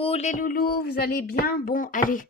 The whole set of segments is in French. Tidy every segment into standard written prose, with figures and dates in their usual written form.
Coucou les loulous, vous allez bien? Bon, allez,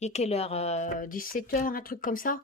il est quelle heure? 17 heures, un truc comme ça.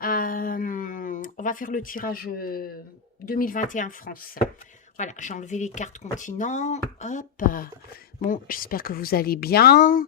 On va faire le tirage 2021 France. Voilà, j'ai enlevé les cartes continents. Hop. Bon, j'espère que vous allez bien.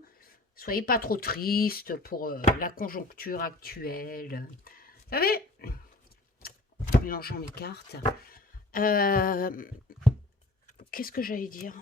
Soyez pas trop tristes pour la conjoncture actuelle. Vous savez, mélangeons mes cartes. Euh, Qu'est-ce que j'allais dire?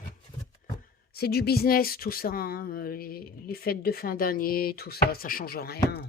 C'est du business tout ça, hein, les fêtes de fin d'année, tout ça, ça change rien.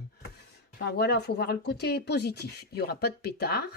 Enfin voilà, faut voir le côté positif. Il n'y aura pas de pétard.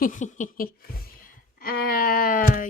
Il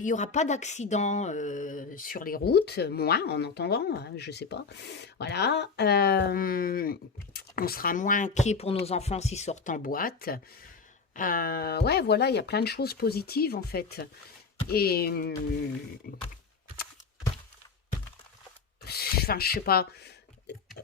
n'y aura pas d'accident sur les routes, moins en entendant, hein, je sais pas. Voilà. On sera moins inquiet pour nos enfants s'ils sortent en boîte. Ouais, voilà, il y a plein de choses positives en fait. Et enfin, je sais pas.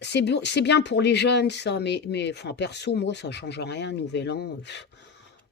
C'est bien pour les jeunes, ça, mais enfin, perso, moi, ça change rien, nouvel an.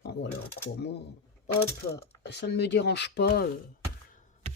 Enfin, voilà, quoi, moi, hop, ça ne me dérange pas. De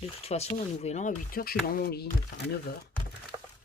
toute façon, un nouvel an, à 8 heures, je suis dans mon lit, enfin, à 9 heures.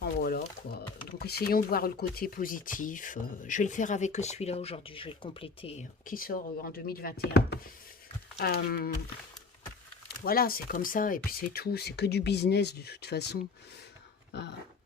Enfin, voilà, quoi. Donc, essayons de voir le côté positif. Je vais le faire avec celui-là aujourd'hui, je vais le compléter, qui sort en 2021. Voilà, c'est comme ça, et puis c'est tout, c'est que du business, de toute façon.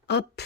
Hop,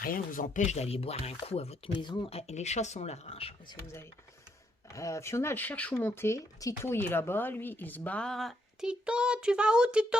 rien ne vous empêche d'aller boire un coup à votre maison. Les chats sont là, hein, je ne sais pas si vous allez. Fiona, elle cherche où monter. Tito, il est là-bas, lui, il se barre. Tito, tu vas où, Tito?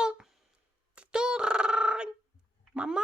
Tito, maman.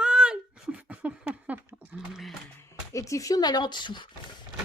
Et Tifione, elle est en dessous.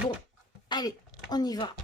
Bon, allez, on y va.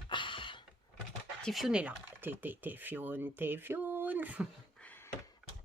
Tifione est là. Tifione.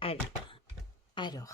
Allez, alors.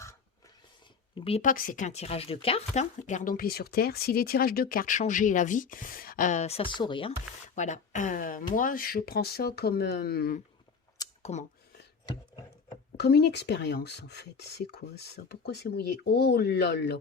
N'oubliez pas que c'est qu'un tirage de cartes, hein. Gardons pied sur terre. Si les tirages de cartes changeaient la vie, ça se saurait, hein. Voilà. Moi, je prends ça comme... comment? Comme une expérience, en fait. C'est quoi ça? Pourquoi c'est mouillé? Oh là là!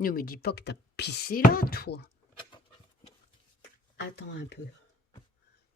Ne me dis pas que t'as pissé là, toi. Attends un peu.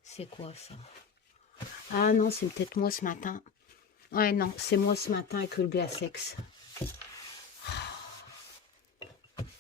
C'est quoi ça? Ah non, c'est peut-être moi ce matin. Ouais, non, c'est moi ce matin avec le glacex.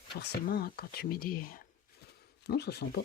Forcément, hein, quand tu mets des... Non, ça sent pas.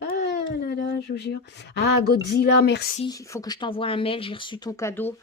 Ah là là, je vous jure. Ah, Godzilla, merci. Il faut que je t'envoie un mail. J'ai reçu ton cadeau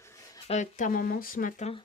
ta maman ce matin.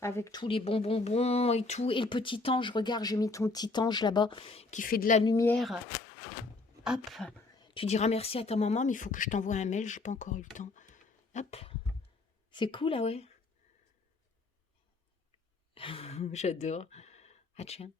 Avec tous les bonbons et tout. Et le petit ange, regarde, j'ai mis ton petit ange là-bas qui fait de la lumière. Hop. Tu diras merci à ta maman, mais il faut que je t'envoie un mail. J'ai pas encore eu le temps. Hop. C'est cool, là, ouais. J'adore. Ah, tiens.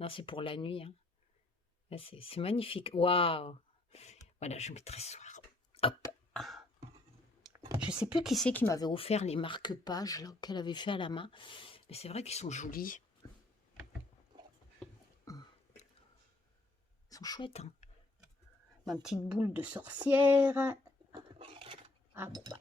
Non, c'est pour la nuit. Hein. C'est magnifique. Waouh. Voilà, je mettrai ce soir. Hop. Je sais plus qui c'est qui m'avait offert les marque-pages qu'elle avait fait à la main. Mais c'est vrai qu'ils sont jolis. Ils sont chouettes. Hein. Ma petite boule de sorcière. Ah bon, bah.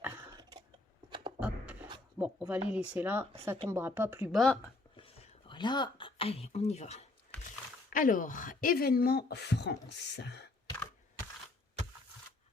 Hop. Bon, on va les laisser là. Ça tombera pas plus bas. Voilà. Allez, on y va. Alors, événement France.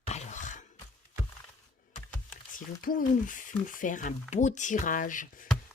Alors, si vous pouvez nous faire un beau tirage,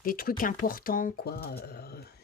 des trucs importants, quoi.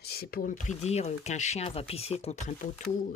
Si c'est pour me prédire qu'un chien va pisser contre un poteau,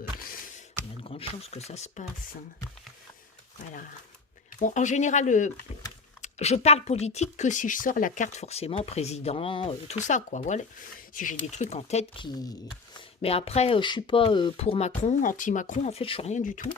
il y a de grandes chances que ça se passe. Hein. Voilà. Bon, en général, je parle politique que si je sors la carte forcément président, tout ça, quoi. Voilà. Si j'ai des trucs en tête qui... Mais après, je suis pas pour Macron, anti-Macron, en fait, je suis rien du tout.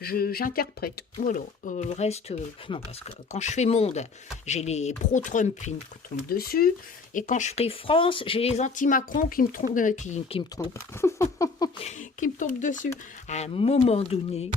J'interprète. Voilà. Le reste, non, parce que quand je fais monde, j'ai les pro-Trump qui me tombent dessus. Et quand je fais France, j'ai les anti-Macron qui me trompent, qui me trompent. qui me tombent dessus. À un moment donné,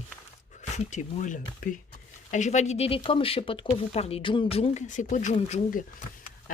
foutez-moi la paix. J'ai validé les coms, je sais pas de quoi vous parlez. Zhong, c'est quoi Zhong?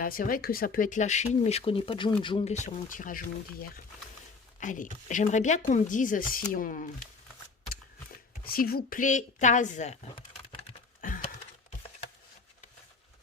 C'est vrai que ça peut être la Chine, mais je connais pas Zhong sur mon tirage monde hier. Allez, j'aimerais bien qu'on me dise si on... S'il vous plaît, Taz.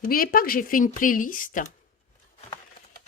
N'oubliez pas que j'ai fait une playlist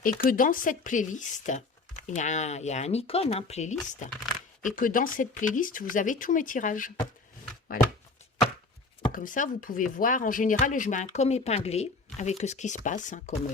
et que dans cette playlist, il y a un icône, hein, playlist, et que dans cette playlist, vous avez tous mes tirages. Voilà. Comme ça, vous pouvez voir. En général, je mets un com épinglé avec ce qui se passe, hein, comme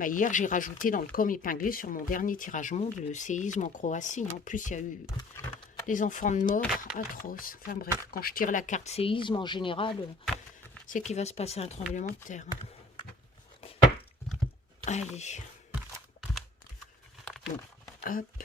Bah, hier, j'ai rajouté dans le com épinglé sur mon dernier tirage monde le séisme en Croatie. En plus, il y a eu des enfants de mort atroces. Enfin bref, quand je tire la carte séisme, en général, c'est qu'il va se passer un tremblement de terre. Allez. Bon, hop.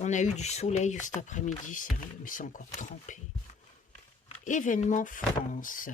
On a eu du soleil cet après-midi, sérieux, mais c'est encore trempé. Événement France.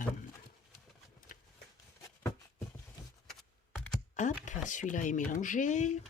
Hop, celui-là est mélangé.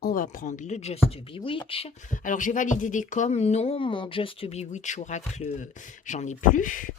On va prendre le Just Bewitch. Alors, j'ai validé des coms. Non, mon Just Bewitch Oracle, j'en ai plus.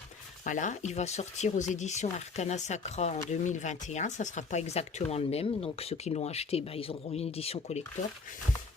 Voilà, il va sortir aux éditions Arcana Sacra en 2021. Ça ne sera pas exactement le même. Donc, ceux qui l'ont acheté, ben, ils auront une édition collector.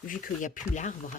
Vu qu'il n'y a plus l'arbre.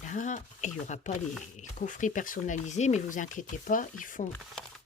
Voilà. Et il n'y aura pas les coffrets personnalisés. Mais vous inquiétez pas, ils font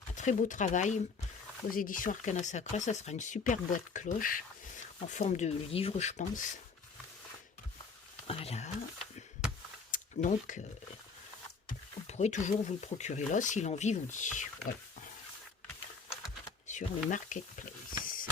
un très beau travail aux éditions Arcana Sacra. Ça sera une super boîte cloche en forme de livre, je pense. Voilà. Donc, vous pourrez toujours vous le procurer là si l'envie vous dit. Voilà. Sur le marketplace.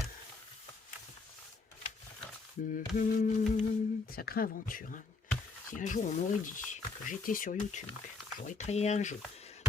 Sacrée aventure. Hein. Si un jour on m'aurait dit que j'étais sur YouTube, que j'aurais créé un jeu,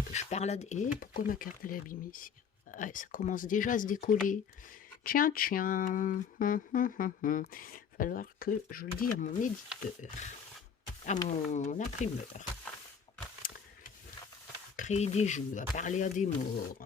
que je parle à... Et pourquoi ma carte elle est abîmée ici? Ah, ça commence déjà à se décoller. Tiens, tiens. Il va falloir que je le dise à mon éditeur, à mon imprimeur. Créer des jeux, à parler à des morts.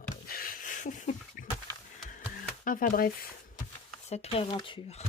Enfin bref, sacrée aventure.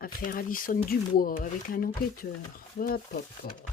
À faire Alison Dubois avec un enquêteur. Hop, hop, hop.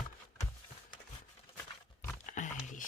Allez.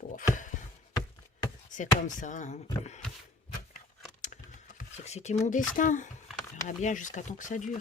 Bon. C'est comme ça. Hein. C'est que c'était mon destin. On verra bien jusqu'à temps que ça dure.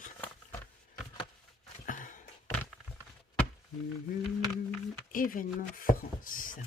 Événement France.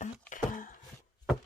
Hop. On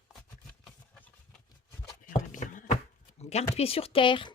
verra bien. On garde pied sur terre.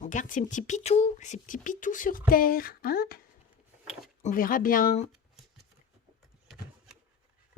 On garde ces petits pitous sur terre. Hein? On verra bien.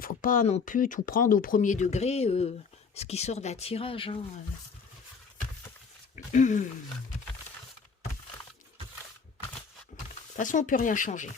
Faut pas non plus tout prendre au premier degré ce qui sort d'un tirage. Hein. De toute façon, on ne peut rien changer.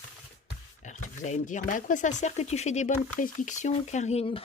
Alors, vous allez me dire, bah, à quoi ça sert que tu fais des bonnes prédictions, Karine?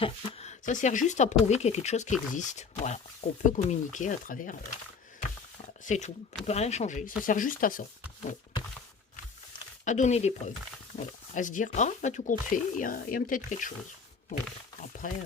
Ça sert juste à prouver qu'il y a quelque chose qui existe. Voilà, qu'on peut communiquer à travers... c'est tout. On ne peut rien changer. Ça sert juste à ça. Bon. À donner des preuves. Voilà. À se dire, ah, bah, tout compte fait, il y a peut-être quelque chose. Bon. Après,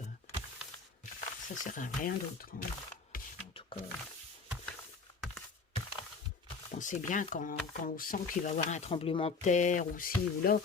ça sert à rien d'autre. Hein. En tout cas... Pensez bien quand on sent qu'il va y avoir un tremblement de terre ou ci ou là,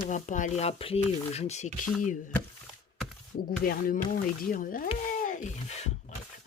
on va pas aller appeler je ne sais qui au gouvernement et dire hey! Bref.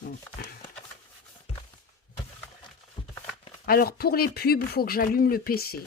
Bon. Alors pour les pubs, il faut que j'allume le PC.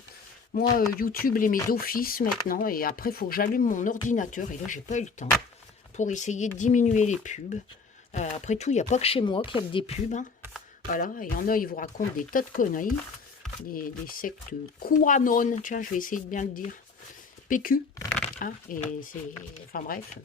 Moi, YouTube les met d'office maintenant et après il faut que j'allume mon ordinateur et là j'ai pas eu le temps pour essayer de diminuer les pubs. Après tout, il n'y a pas que chez moi qu'il y a des pubs. Hein. Voilà, il y en a, ils vous racontent des tas de conneries. Des sectes QAnon, tiens, je vais essayer de bien le dire. PQ. Hein, et c'est... Enfin bref.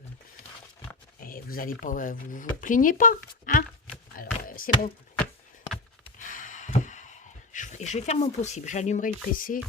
Et vous allez pas... Vous plaignez pas. Hein. Alors, c'est bon. Je vais faire mon possible. J'allumerai le PC.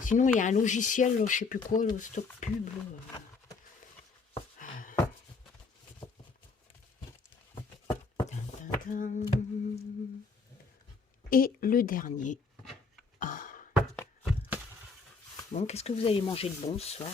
Sinon, il y a un logiciel, je sais plus quoi, le stop pub. Et le dernier. Ah. Bon, qu'est-ce que vous allez manger de bon ce soir?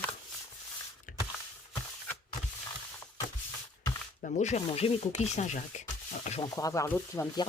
Ben moi, je vais remanger mes coquilles Saint-Jacques. Je vais encore avoir l'autre qui va me dire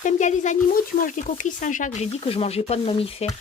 t'aimes bien les animaux, tu manges des coquilles Saint-Jacques. J'ai dit que je mangeais pas de mammifères.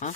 Hein?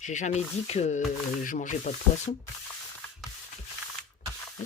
J'ai jamais dit que je mangeais pas de poisson.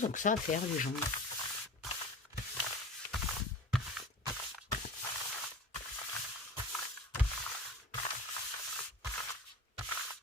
Donc ça à faire, les gens.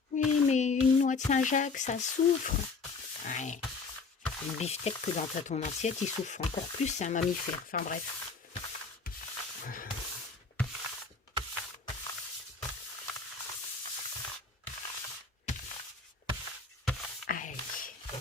Oui, mais une noix de Saint-Jacques, ça souffre. Ouais. Le beefsteak que dans ton assiette, il souffre encore plus, c'est un mammifère. Enfin bref.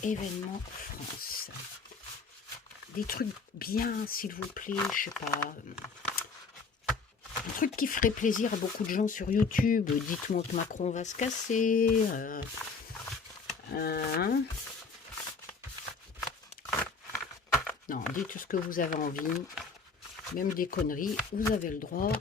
Événement France. Des trucs bien, s'il vous plaît, je sais pas. Un truc qui ferait plaisir à beaucoup de gens sur YouTube. Dites-moi que Macron va se casser. Non, dites tout ce que vous avez envie. Même des conneries, vous avez le droit.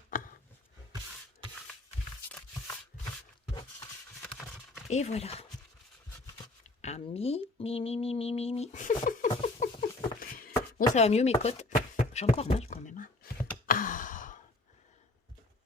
Et voilà. Ah, mi. Bon, ça va mieux, mes potes. J'ai encore mal quand même.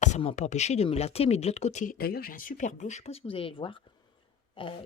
Ça m'a pas empêché de me latter, mais de l'autre côté. D'ailleurs, j'ai un super bleu. Je sais pas si vous allez le voir.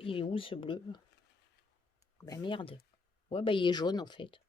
Il est où, ce bleu? Ben merde. Ouais, ben il est jaune, en fait.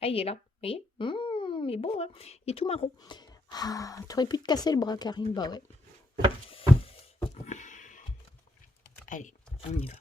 Ah, il est là. Vous voyez? Il est beau, hein? Il est tout marron. Ah, t'aurais pu te casser le bras, Karine. Bah ouais. Allez, on y va.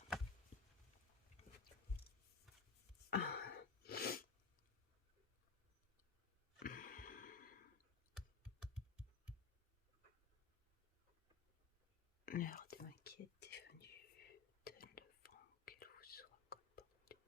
L'heure de m'inquiète est venue. Donne le vent qu'elle vous soit comportée.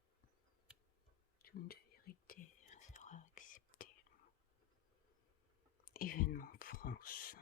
Toute vérité sera acceptée. Événement France.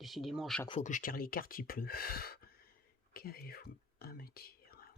Décidément, à chaque fois que je tire les cartes, il pleut. Qu'avez-vous à me dire?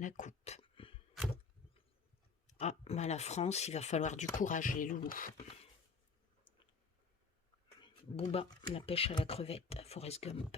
La coupe. Ah, bah la France, il va falloir du courage, les loulous. Booba, la pêche à la crevette, Forrest Gump.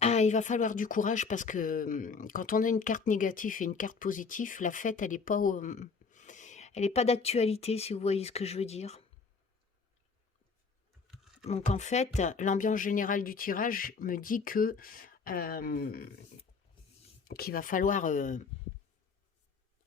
Ah, il va falloir du courage parce que quand on a une carte négative et une carte positive, la fête, elle n'est pas d'actualité, si vous voyez ce que je veux dire. Donc en fait, l'ambiance générale du tirage me dit que qu'il va falloir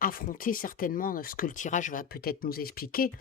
affronter certainement ce que le tirage va peut-être nous expliquer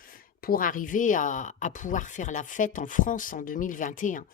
pour arriver à pouvoir faire la fête en France en 2021.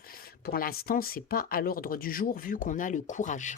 Pour l'instant, c'est pas à l'ordre du jour vu qu'on a le courage.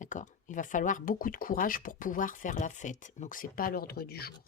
D'accord? Il va falloir beaucoup de courage pour pouvoir faire la fête. Donc c'est pas à l'ordre du jour,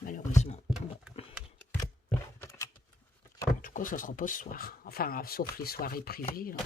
malheureusement. Bon. En tout cas, ça sera pas ce soir. Enfin, sauf les soirées privées. Là.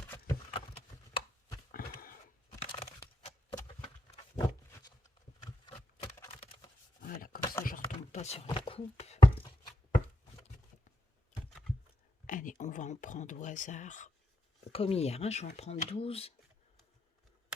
Voilà, comme ça, je ne retombe pas sur la coupe. Allez, on va en prendre au hasard. Comme hier, hein, je vais en prendre 12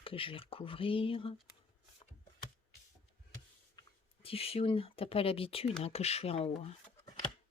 que je vais recouvrir. Tifune, t'as pas l'habitude hein, que je fais en haut. Hein.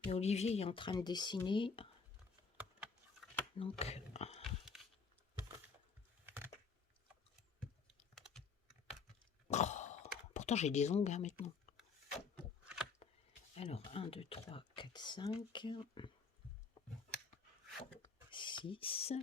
Et Olivier il est en train de dessiner. Donc... Oh, pourtant j'ai des ongles hein, maintenant. Alors, 1, 2, 3, 4, 5, 6.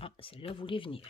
Ah, celle-là voulait venir.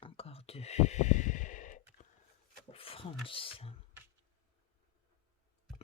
Encore 2. France.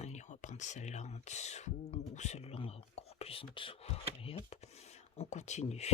Allez, on va prendre celle-là en dessous, ou celle-là encore plus en dessous. Allez hop, on continue.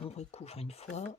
On recouvre une fois.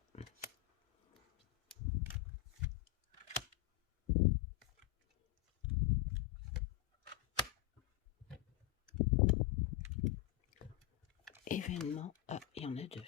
Événement, ah, il y en a 2.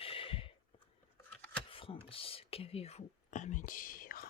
France, qu'avez-vous à me dire?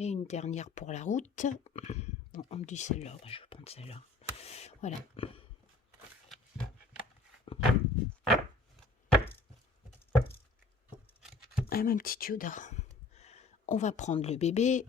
Et une dernière pour la route. Bon, on me dit celle-là, je vais prendre celle-là. Voilà. Ah, mon petit Yoda. On va prendre le bébé.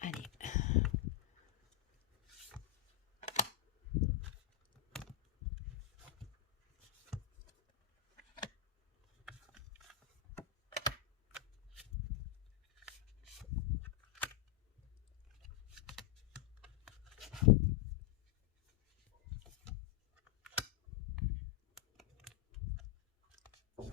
Allez.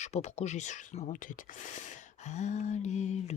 Je sais pas pourquoi j'ai ce nom en tête. Alléluia.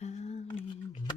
Alléluia.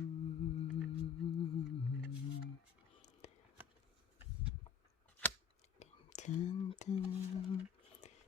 Tan, tan,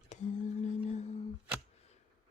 tanana,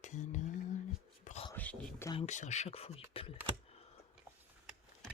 tanana. Oh, c'est dingue ça, à chaque fois il pleut.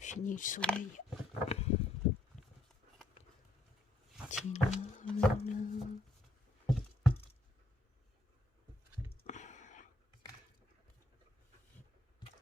Fini le soleil.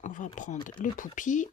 On va prendre le poupi.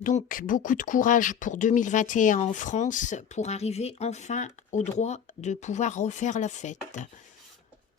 Donc, beaucoup de courage pour 2021 en France pour arriver enfin au droit de pouvoir refaire la fête.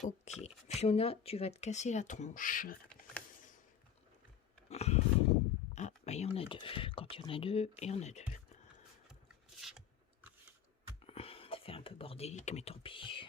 Ok, Fiona, tu vas te casser la tronche. Ah, bah, il y en a deux. Quand il y en a deux, il y en a deux. Ça fait un peu bordélique, mais tant pis.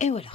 Et voilà.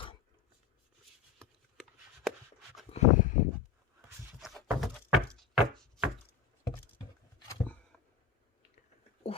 Oh.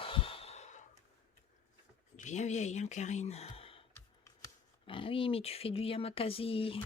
Tu viens vieille, hein, Karine? Ah oui, mais tu fais du yamakasi.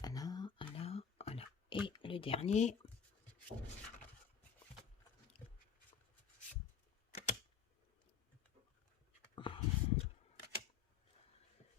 Voilà, voilà, voilà. Et le dernier.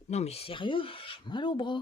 Non mais sérieux, j'ai mal au bras.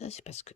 Ça c'est parce que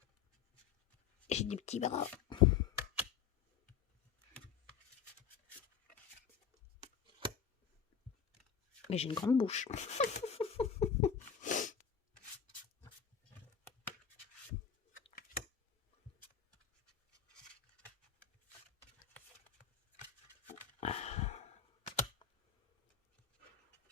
j'ai des petits bras. Mais j'ai une grande bouche.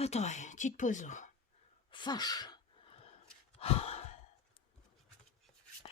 Attends, petite pause. Fâche.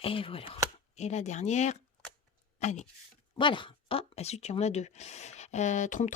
Et voilà. Et la dernière. Allez. Voilà. Ah, bah zut, il y en a deux. Trompe.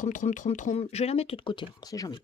Je vais la mettre de côté, on sait jamais.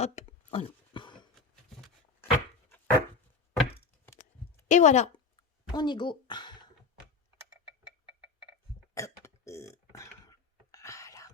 Hop. Oh non. Et voilà. On y go. Hop. Voilà.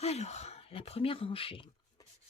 Alors, la première rangée.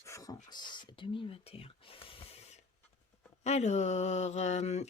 France 2021. Alors,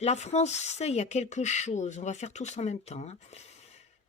la France, il y a quelque chose. On va faire tous en même temps.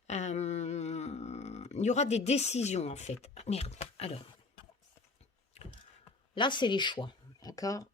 Il y aura des décisions, en fait. Merde. Alors, là, c'est les choix. D'accord?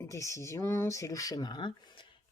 Décision, c'est le chemin.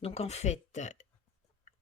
Donc, en fait,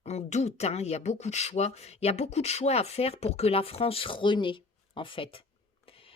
on doute. Il y a beaucoup de choix. Il y a beaucoup de choix à faire pour que la France renaisse, en fait.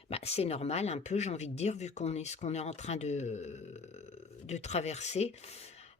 Bah, c'est normal, un peu, j'ai envie de dire, vu qu'on est ce qu'on est en train de traverser.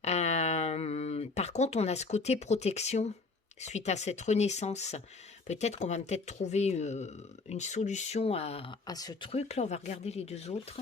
Par contre, on a ce côté protection suite à cette renaissance. Peut-être qu'on va peut-être trouver une solution à ce truc. Là, on va regarder les deux autres.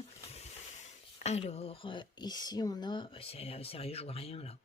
Alors, ici, on a... Sérieux, je vois rien, là.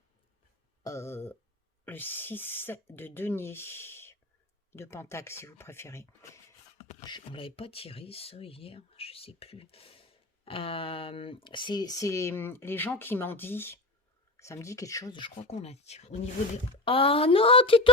Le 6 de denier. De pentacle, si vous préférez. On ne l'avait pas tiré, ça, hier. Je ne sais plus. C'est les gens qui m'ont dit... Ça me dit quelque chose, je crois qu'on a tiré au niveau des... Oh non, Tito!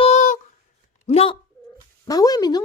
Non! Bah ouais, mais non!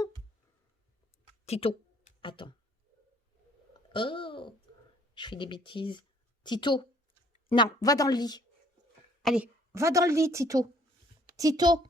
Tito, attends. Oh! Je fais des bêtises. Tito! Non, va dans le lit. Allez, va dans le lit, Tito. Tito!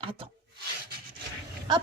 Attends. Hop!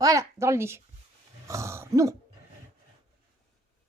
Voilà, dans le lit. Oh, non!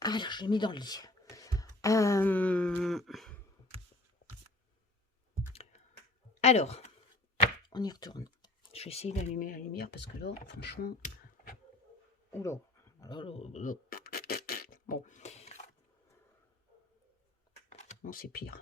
Ah là, je l'ai mis dans le lit. Alors, on y retourne. Je vais essayer d'allumer la lumière parce que là, franchement... Oula. Bon. Non, c'est pire.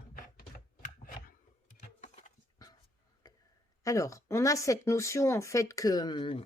Alors, on a cette notion en fait que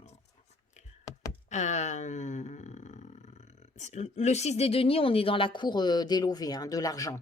le 6 des deniers, on est dans la cour des lovés, hein, de l'argent.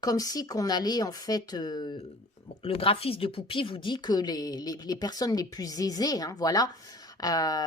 Comme si qu'on allait en fait... le graphiste de Poupie vous dit que les personnes les plus aisées, hein, voilà,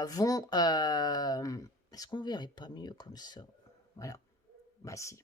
vont... Est-ce qu'on verrait pas mieux comme ça? Voilà. Bah si.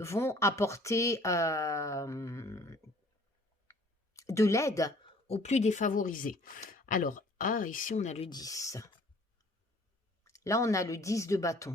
Vont apporter de l'aide aux plus défavorisés. Alors, ici on a le 10. Là, on a le 10 de bâton.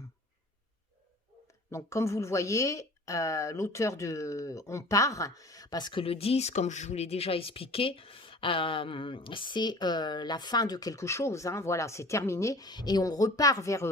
Donc, comme vous le voyez, l'auteur de... On part, parce que le 10, comme je vous l'ai déjà expliqué, c'est la fin de quelque chose. Hein, voilà, c'est terminé. Et on repart vers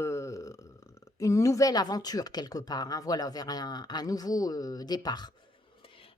une nouvelle aventure, quelque part. Hein, voilà, vers un nouveau départ.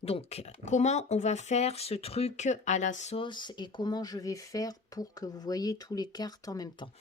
Donc, comment on va faire ce truc à la sauce et comment je vais faire pour que vous voyez tous les cartes en même temps.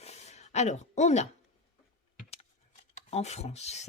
Alors, on a en France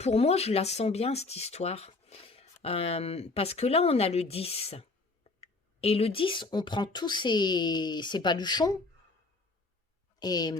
pour moi, je la sens bien, cette histoire. Parce que là, on a le 10. Et le 10, on prend tous ces baluchons et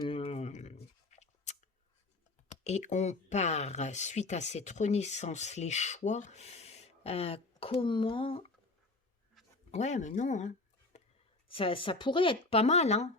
on part, suite à cette renaissance, les choix. Comment... Ouais, mais non. Hein. Ça pourrait être pas mal. Hein.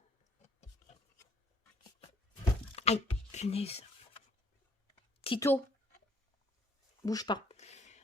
Aïe, punaise. Tito, bouge pas.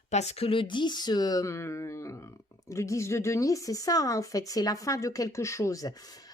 Parce que le 10 de denier, c'est ça, hein, en fait. C'est la fin de quelque chose.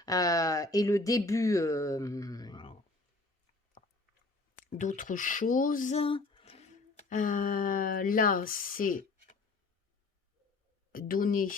Et le début d'autre chose. Là, c'est donner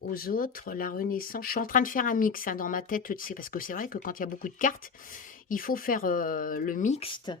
aux autres la renaissance. Je suis en train de faire un mix hein, dans ma tête, tu sais, parce que c'est vrai que quand il y a beaucoup de cartes, il faut faire le mixte.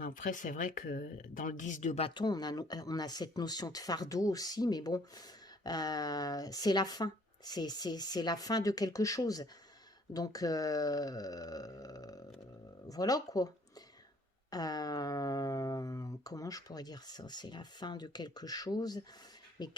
Après, c'est vrai que dans le 10 de bâton, on a cette notion de fardeau aussi, mais bon, c'est la fin. C'est la fin de quelque chose. Donc, voilà quoi. Comment je pourrais dire ça? C'est la fin de quelque chose. Mais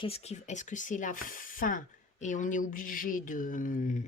est-ce que c'est la fin et on est obligé de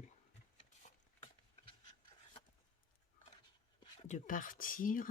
partir?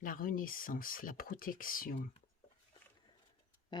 La renaissance, la protection. Là,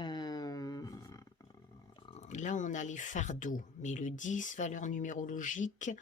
on a les fardeaux, mais le 10, valeur numérologique,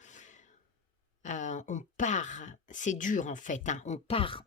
on part, c'est dur en fait, hein, on part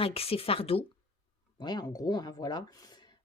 avec ses fardeaux, ouais, en gros, hein, voilà.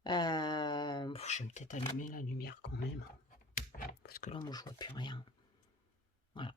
Je vais peut-être allumer la lumière quand même, parce que là, moi, je vois plus rien. Voilà.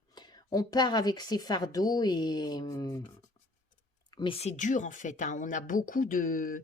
On part avec ses fardeaux et... Mais c'est dur en fait, hein. On a beaucoup de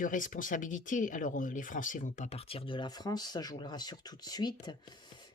responsabilités. Alors, les Français vont pas partir de la France, ça je vous le rassure tout de suite.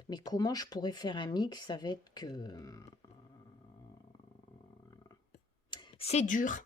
Mais comment je pourrais faire un mix avec... C'est dur.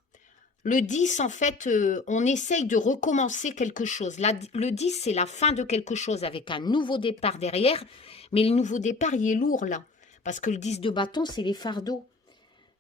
Le 10, en fait, on essaye de recommencer quelque chose. Là, le 10, c'est la fin de quelque chose avec un nouveau départ derrière. Mais le nouveau départ, il est lourd là. Parce que le 10 de bâton, c'est les fardeaux.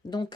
Donc,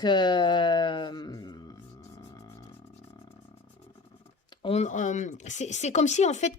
c'est comme si, en fait,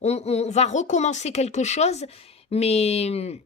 on va recommencer quelque chose, mais il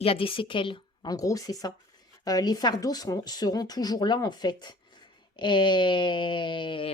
y a des séquelles. En gros, c'est ça. Les fardeaux seront toujours là, en fait. Et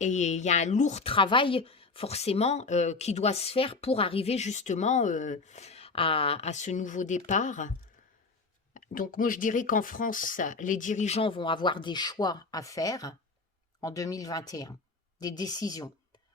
il y a un lourd travail, forcément, qui doit se faire pour arriver, justement, à ce nouveau départ. Donc, moi, je dirais qu'en France, les dirigeants vont avoir des choix à faire en 2021, des décisions,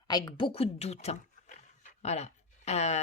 avec beaucoup de doutes. Hein. Voilà.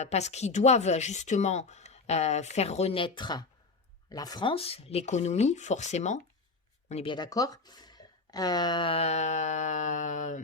Parce qu'ils doivent justement faire renaître la France, l'économie, forcément. On est bien d'accord. La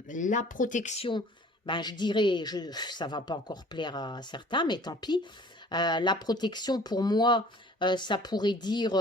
protection, ben, je dirais, ça va pas encore plaire à certains, mais tant pis. La protection, pour moi, ça pourrait dire...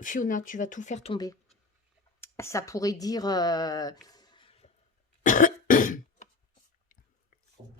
Fiona, tu vas tout faire tomber. Ça pourrait dire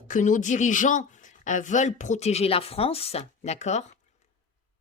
que nos dirigeants veulent protéger la France, d'accord?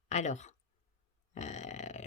Alors,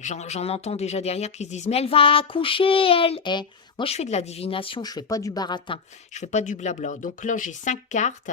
j'en entends déjà derrière qui se disent, mais elle va accoucher, elle. Eh, moi, je fais de la divination, je fais pas du baratin, je fais pas du blabla. Donc là, j'ai 5 cartes,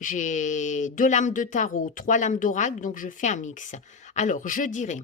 j'ai 2 lames de tarot, 3 lames d'oracle, donc je fais un mix. Alors, je dirais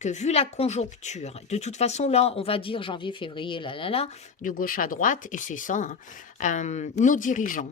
que vu la conjoncture, de toute façon, là, on va dire janvier, février, de gauche à droite, et c'est ça, hein, nos dirigeants,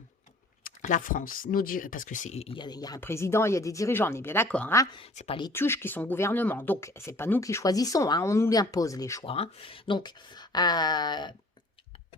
la France, parce que il y a un président, il y a des dirigeants, on est bien d'accord, hein, c'est pas les tuches qui sont au gouvernement, donc c'est pas nous qui choisissons, hein, on nous impose les choix, hein. Donc là,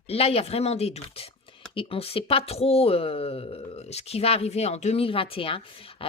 il y a vraiment des doutes. Et on ne sait pas trop ce qui va arriver en 2021.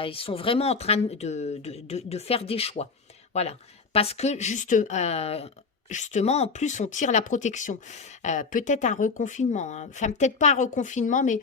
Ils sont vraiment en train de faire des choix. Voilà. Parce que justement, en plus, on tire la protection. Peut-être un reconfinement, hein. Enfin, peut-être pas un reconfinement, mais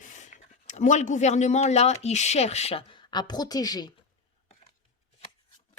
moi, le gouvernement, là, il cherche à protéger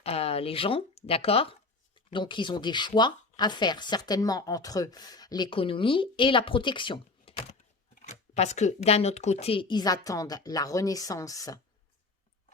les gens, d'accord? Donc, ils ont des choix à faire, certainement, entre l'économie et la protection. Parce que d'un autre côté, ils attendent la renaissance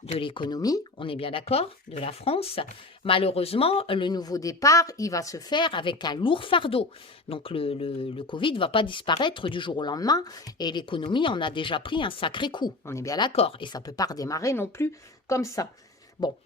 de l'économie, on est bien d'accord, de la France. Malheureusement, le nouveau départ, il va se faire avec un lourd fardeau. Donc le Covid ne va pas disparaître du jour au lendemain et l'économie en a déjà pris un sacré coup, on est bien d'accord. Et ça ne peut pas redémarrer non plus comme ça. Bon,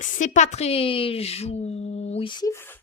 c'est pas très jouissif,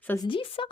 ça se dit ça?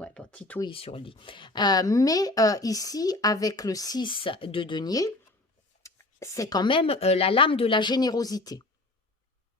Ouais, bon, titouille sur le lit. Mais ici, avec le 6 de denier, c'est quand même la lame de la générosité.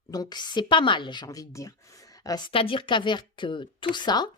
Donc, c'est pas mal, j'ai envie de dire. C'est-à-dire qu'avec tout ça,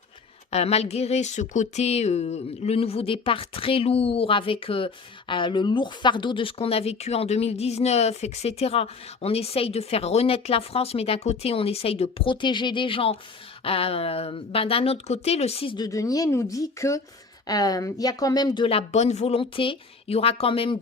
malgré ce côté, le nouveau départ très lourd, avec le lourd fardeau de ce qu'on a vécu en 2019, etc., on essaye de faire renaître la France, mais d'un côté, on essaye de protéger des gens. D'un autre côté, le 6 de denier nous dit que il y a quand même de la bonne volonté, il y aura quand même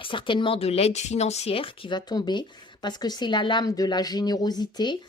certainement de l'aide financière qui va tomber, parce que c'est la lame de la générosité.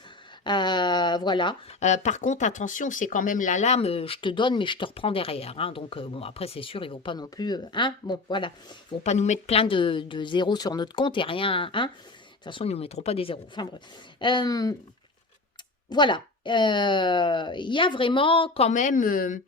Voilà. Par contre, attention, c'est quand même la lame, je te donne, mais je te reprends derrière, hein. Donc, bon, après, c'est sûr, ils vont pas non plus, hein, bon, voilà. Ils vont pas nous mettre plein de zéros sur notre compte et rien, hein. De toute façon, ils nous mettront pas des zéros. Enfin, bref. Voilà. Il y a vraiment quand même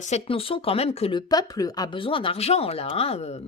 cette notion quand même que le peuple a besoin d'argent, là, hein.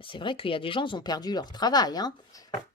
C'est vrai qu'il y a des gens qui ont perdu leur travail, hein.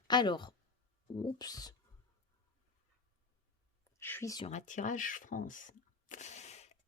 Alors, oups. Je suis sur un tirage France.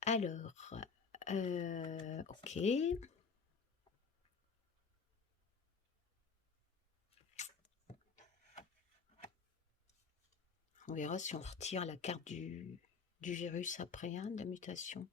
Alors, ok. On verra si on retire la carte du virus après, hein, de la mutation.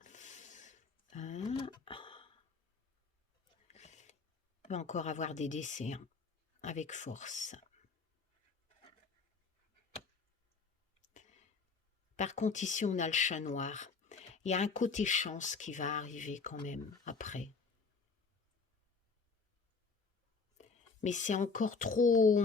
Hein. On va encore avoir des décès, hein, avec force. Par contre, ici, on a le chat noir. Il y a un côté chance qui va arriver quand même après. Mais c'est encore trop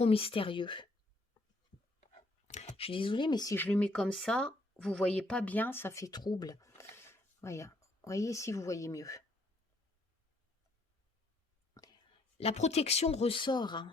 mystérieux. Je suis désolée, mais si je le mets comme ça, vous voyez pas bien, ça fait trouble. Voilà. Voyez si vous voyez mieux. La protection ressort, hein.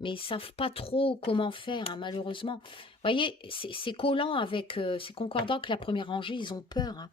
Mais ils ne savent pas trop comment faire, hein, malheureusement. Vous voyez, c'est collant avec, c'est concordant que la première rangée, ils ont peur,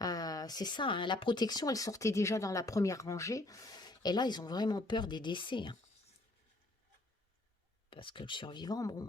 hein. C'est ça, hein, la protection, elle sortait déjà dans la première rangée. Et là, ils ont vraiment peur des décès, hein. Parce que le survivant, bon,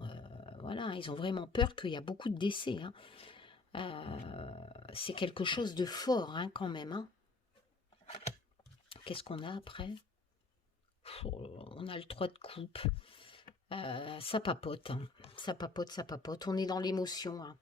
voilà, ils ont vraiment peur qu'il y a beaucoup de décès, hein. C'est quelque chose de fort, hein, quand même, hein. Qu'est-ce qu'on a après? On a le 3 de coupe. Ça papote, hein. Ça papote, ça papote. On est dans l'émotion, hein.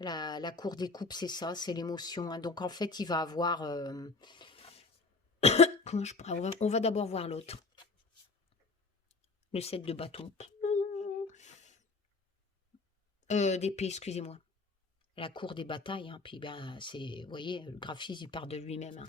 La cour des coupes, c'est ça, c'est l'émotion, hein. Donc en fait, il va avoir... Comment je pourrais... On va d'abord voir l'autre. Le 7 de bâton. D'épée, excusez-moi. la cour des batailles. Hein. Puis, ben, vous voyez, le graphisme, il part de lui-même. Hein.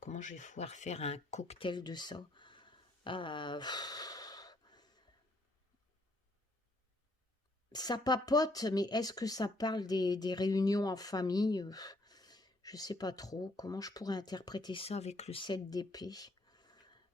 Comment je vais pouvoir faire un cocktail de ça? Ça papote, mais est-ce que ça parle des réunions en famille? Je sais pas trop. Comment je pourrais interpréter ça avec le 7 d'épée?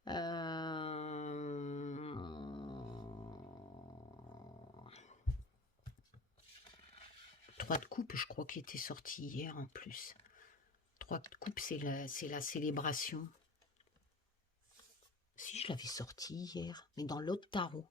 3 de coupe, je crois qu'il était sorti hier en plus. 3 de coupe, c'est la célébration. Si, je l'avais sorti hier, mais dans l'autre tarot.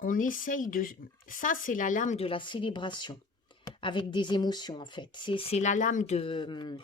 On essaye de... Ça, c'est la lame de la célébration, avec des émotions, en fait. C'est la lame de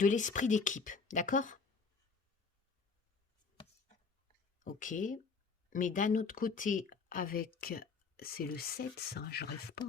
l'esprit d'équipe, d'accord? Ok. Mais d'un autre côté, avec... C'est le 7, ça, je rêve pas.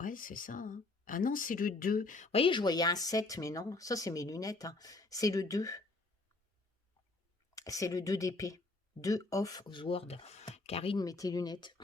Ouais, c'est ça. Hein. Ah non, c'est le 2. Vous voyez, je voyais un 7, mais non, ça, c'est mes lunettes. Hein. C'est le 2. C'est le 2 d'épée. 2 off Sword. Karine, mets tes lunettes.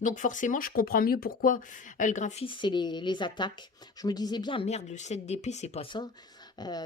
Donc forcément, je comprends mieux pourquoi le graphisme, c'est les attaques. Je me disais bien, merde, le 7 d'épée, c'est pas ça.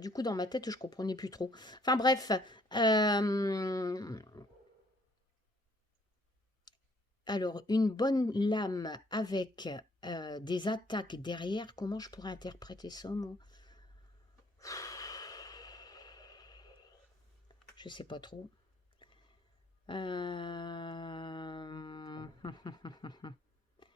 Du coup, dans ma tête, je comprenais plus trop. Enfin bref. Alors, une bonne lame avec des attaques derrière, comment je pourrais interpréter ça, moi? Je sais pas trop. Je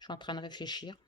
suis en train de réfléchir.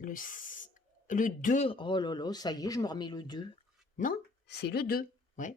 Le 2, oh là là, ça y est, je me remets le 2. Non, c'est le 2, ouais.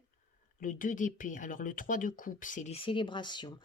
Le 2 d'épée. Alors, le 3 de coupe, c'est les célébrations.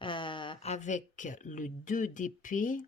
Avec le 2 d'épée,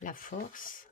la force,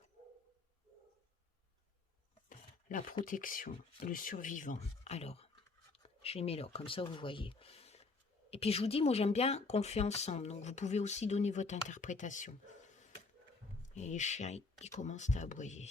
la protection, le survivant. Alors, je les mets là, comme ça, vous voyez. Et puis, je vous dis, moi, j'aime bien qu'on le fait ensemble. Donc, vous pouvez aussi donner votre interprétation. Et les chiens, ils commencent à aboyer.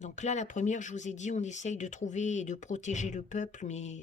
Donc là, la première, je vous ai dit, on essaye de trouver et de protéger le peuple, mais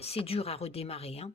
c'est dur à redémarrer. Hein.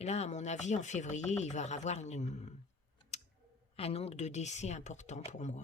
Là, à mon avis, en février, il va y avoir un nombre de décès important pour moi.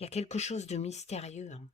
Il y a quelque chose de mystérieux. Hein.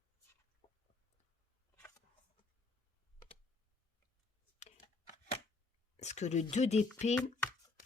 Parce que le 2 d'épée,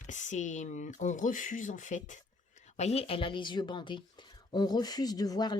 c'est... On refuse, en fait. Vous voyez, elle a les yeux bandés. On refuse de voir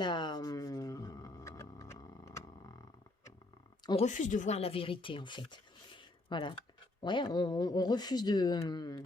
On refuse de voir la vérité, en fait. Voilà. Ouais, on refuse de...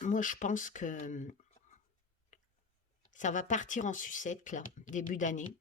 Moi, je pense que ça va partir en sucette, là, début d'année.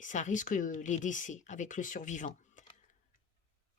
Ça risque les décès avec le survivant.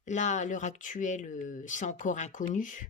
Là, à l'heure actuelle, c'est encore inconnu.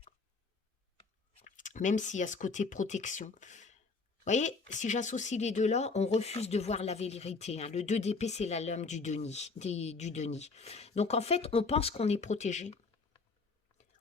Même s'il y a ce côté protection. Vous voyez, si j'associe les deux là, on refuse de voir la vérité. Hein. Le 2 d'épée, c'est la lame du Denis, du Denis. Donc en fait, on pense qu'on est protégé.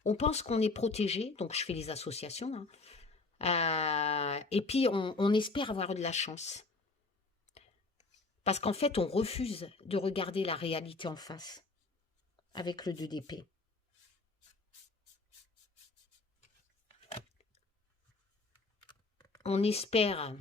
On pense qu'on est protégé, donc je fais les associations. Hein. Et puis, on espère avoir de la chance. Parce qu'en fait, on refuse de regarder la réalité en face avec le 2 d'épée. On espère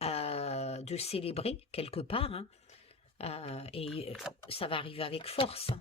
de célébrer quelque part, hein, et ça va arriver avec force. Hein.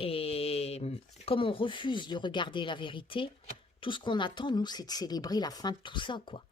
Et comme on refuse de regarder la vérité, tout ce qu'on attend, nous, c'est de célébrer la fin de tout ça, quoi.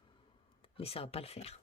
Mais ça va pas le faire.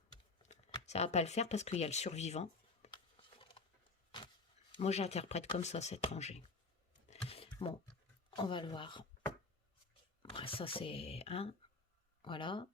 Ça va pas le faire parce qu'il y a le survivant. Moi, j'interprète comme ça cet rangée. Bon, on va le voir. Ça, c'est un. Voilà.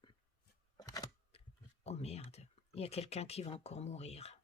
Oh merde, il y a quelqu'un qui va encore mourir.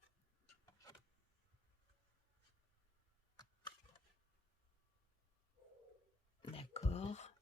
D'accord.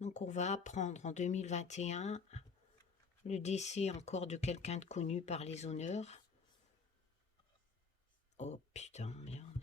Donc on va apprendre en 2021 Le décès encore de quelqu'un de connu par les honneurs. Oh putain, merde.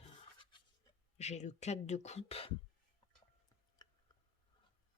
J'ai le 4 de coupe.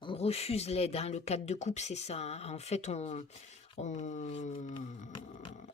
On refuse l'aide, hein. Le 4 de coupe, c'est ça, hein. En fait, on, on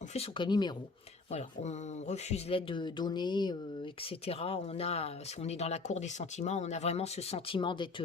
fait son numéro. Voilà, on refuse l'aide donnée, etc. On est dans la cour des sentiments, on a vraiment ce sentiment d'être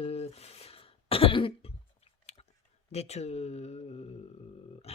un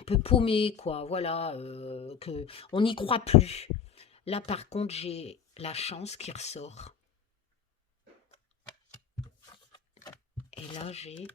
peu paumé, quoi. Voilà, que on n'y croit plus. Là, par contre, j'ai la chance qui ressort. Et là, j'ai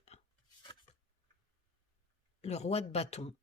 le roi de bâton.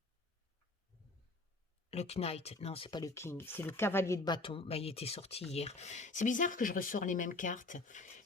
Le Knight, non, c'est pas le King, c'est le cavalier de bâton. Bah, il était sorti hier. C'est bizarre que je ressors les mêmes cartes.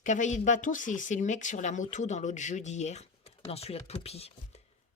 Cavalier de bâton, c'est le mec sur la moto dans l'autre jeu d'hier, dans celui-là de Poupie.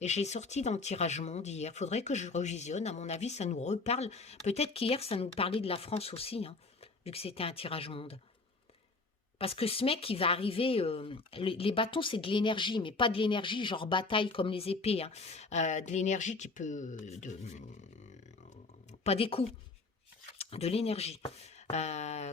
Et j'ai sorti dans le tirage monde hier. Faudrait que je revisionne. À mon avis, ça nous reparle. Peut-être qu'hier, ça nous parlait de la France aussi, hein, vu que c'était un tirage monde. Parce que ce mec, il va arriver... les bâtons, c'est de l'énergie, mais pas de l'énergie genre bataille comme les épées. Hein. De l'énergie qui peut... pas des coups, de l'énergie.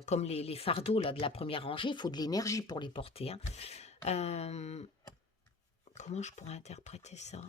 Comme les fardeaux là, de la première rangée, il faut de l'énergie pour les porter. Hein. Comment je pourrais interpréter ça?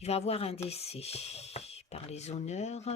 Il va avoir un décès par les honneurs.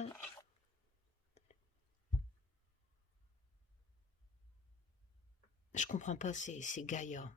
Je comprends pas, c'est Gaïa.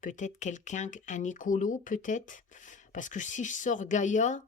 Peut-être quelqu'un, un écolo, peut-être. Parce que si je sors Gaïa,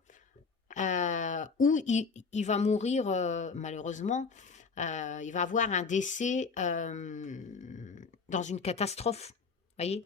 ou il va mourir, malheureusement, il va avoir un décès dans une catastrophe. Voyez?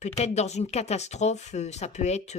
Peut-être dans une catastrophe, ça peut être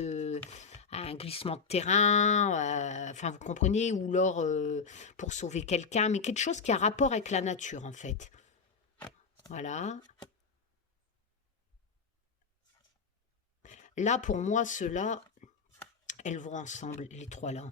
un glissement de terrain, enfin vous comprenez, ou alors pour sauver quelqu'un, mais quelque chose qui a rapport avec la nature en fait. Voilà. Là pour moi, ceux-là, elles vont ensemble, les trois là.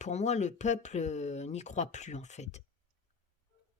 Pour moi, le peuple n'y croit plus en fait.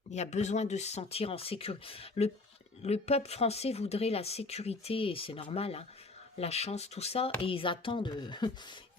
Il y a besoin de se sentir en sécurité. Le peuple français voudrait la sécurité, et c'est normal, hein, la chance, tout ça, et ils attendent,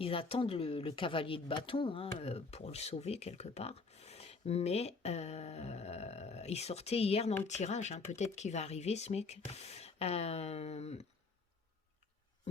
ils attendent le cavalier de bâton hein, pour le sauver quelque part. Mais il sortait hier dans le tirage, hein, peut-être qu'il va arriver ce mec. Mais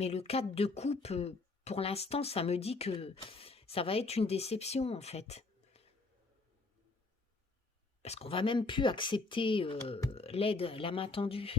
le 4 de coupe, pour l'instant, ça me dit que ça va être une déception en fait. Parce qu'on va même plus accepter l'aide, la main tendue.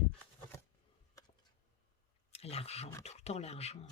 L'argent, tout le temps l'argent.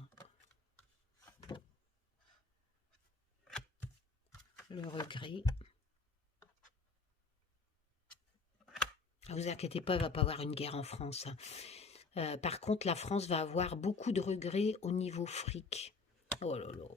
Le regret. Ne vous inquiétez pas, il ne va pas avoir une guerre en France. Par contre, la France va avoir beaucoup de regrets au niveau fric. Oh là là.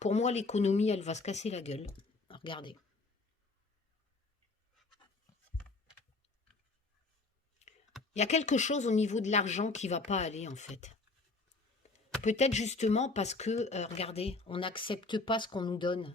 Pour moi, l'économie, elle va se casser la gueule. Regardez. Il y a quelque chose au niveau de l'argent qui ne va pas aller, en fait. Peut-être justement parce que, regardez, on n'accepte pas ce qu'on nous donne.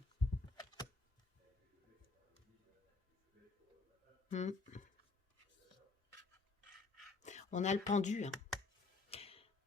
On a le pendu. Hein.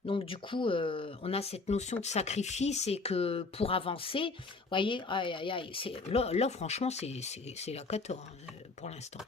Donc du coup, on a cette notion de sacrifice et que pour avancer, vous voyez, aïe, aïe, aïe, là, franchement, c'est la cata hein, pour l'instant.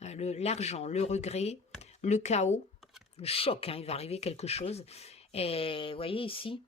L'argent, le regret, le chaos, le choc, hein, il va arriver quelque chose. Et vous voyez ici,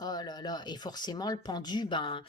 oh là là, et forcément le pendu, ben,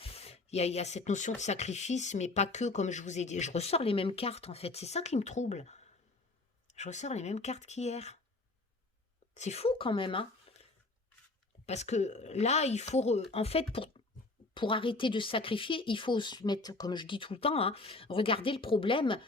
il y a cette notion de sacrifice, mais pas que, comme je vous ai dit. Je ressors les mêmes cartes en fait, c'est ça qui me trouble. Je ressors les mêmes cartes qu'hier. C'est fou quand même, hein. Parce que là, il faut, en fait, pour arrêter de se sacrifier, il faut se mettre, comme je dis tout le temps, hein, regarder le problème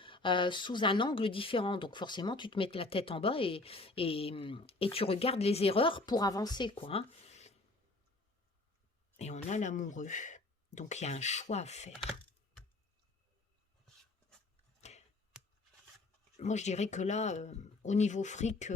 sous un angle différent. Donc forcément, tu te mets la tête en bas et tu regardes les erreurs pour avancer, quoi. Hein. Et on a l'amoureux. Donc il y a un choix à faire. Moi, je dirais que là, au niveau fric,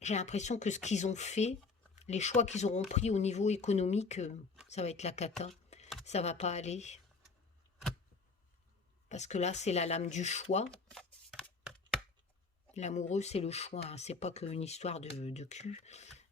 j'ai l'impression que ce qu'ils ont fait, les choix qu'ils auront pris au niveau économique, ça va être la cata. Ça va pas aller. Parce que là, c'est la lame du choix. L'amoureux, c'est le choix. Hein. C'est pas qu'une histoire de cul,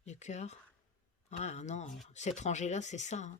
de cœur. Ah non, cet rangée-là, c'est ça. Hein.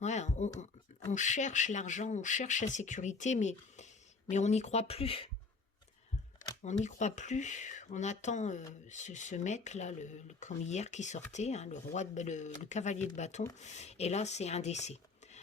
Ouais, on cherche l'argent, on cherche la sécurité, mais on n'y croit plus. On n'y croit plus. On attend ce mec-là, comme hier, qui sortait, hein, le cavalier de bâton. Et là, c'est un décès.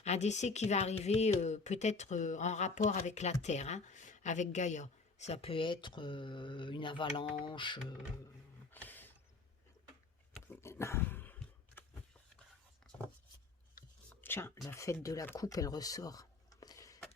Un décès qui va arriver peut-être en rapport avec la Terre, hein, avec Gaïa. Ça peut être une avalanche. Tiens, la fête de la coupe, elle ressort.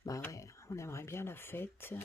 Bah ouais, on aimerait bien la fête.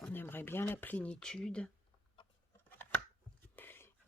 On aimerait bien la plénitude.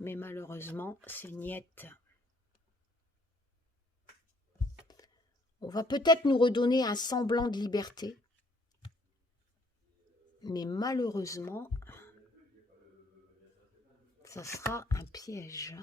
Mais malheureusement, c'est niette. On va peut-être nous redonner un semblant de liberté. Mais malheureusement, ça sera un piège.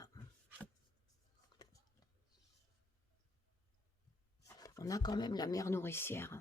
On a quand même la mère nourricière.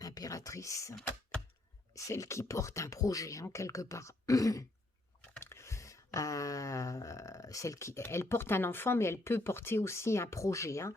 L'impératrice. Celle qui porte un projet, hein, quelque part. Elle porte un enfant, mais elle peut porter aussi un projet. Hein.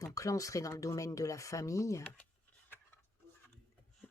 Donc là, on serait dans le domaine de la famille.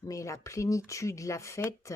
Mais la plénitude, la fête,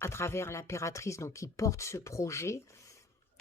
à travers l'impératrice, donc qui porte ce projet,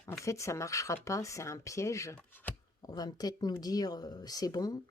en fait, ça ne marchera pas, c'est un piège. On va peut-être nous dire, c'est bon.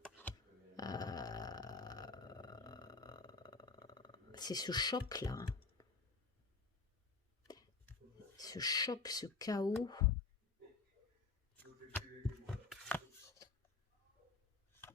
C'est ce choc-là. Ce choc, ce chaos.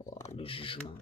Oh, le jugement.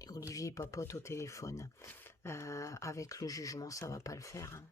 Et Olivier papote au téléphone. Avec le jugement, ça va pas le faire. Hein.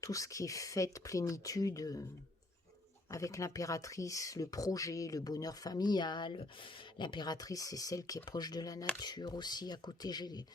Tout ce qui est fête, plénitude, avec l'impératrice, le projet, le bonheur familial. L'impératrice, c'est celle qui est proche de la nature aussi. À côté, j'ai les...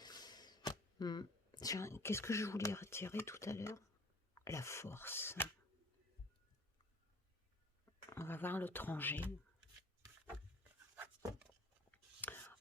Qu'est-ce que je voulais retirer tout à l'heure? La force. On va voir l'étranger.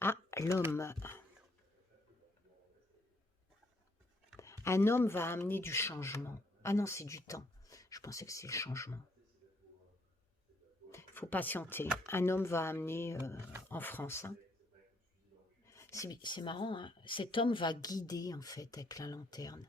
Ah, l'homme. Un homme va amener du changement. Ah non, c'est du temps. Je pensais que c'est le changement. Il faut patienter. Un homme va amener en France. Hein. C'est marrant. Hein. Cet homme va guider, en fait, avec la lanterne.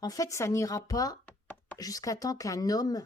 En fait, ça n'ira pas jusqu'à temps qu'un homme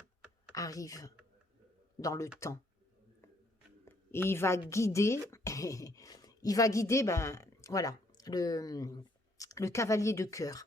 arrive dans le temps. Et il va guider, ben, voilà, le cavalier de cœur.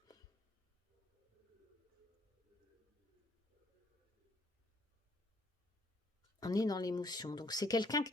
On est dans l'émotion. Donc, c'est quelqu'un...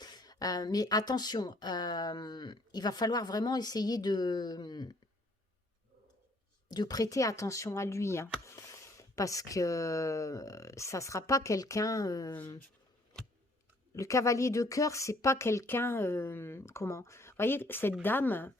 mais attention, il va falloir vraiment essayer de prêter attention à lui. Hein, parce que ça ne sera pas quelqu'un... le cavalier de cœur, c'est pas quelqu'un... comment? Vous voyez, cette dame...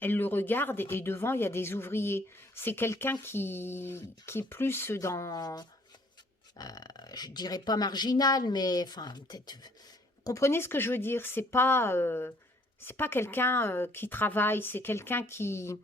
Elle le regarde et devant, il y a des ouvriers. C'est quelqu'un qui est plus dans... je dirais pas marginal, mais... Enfin, peut-être... Comprenez ce que je veux dire? C'est pas quelqu'un qui travaille, c'est quelqu'un qui...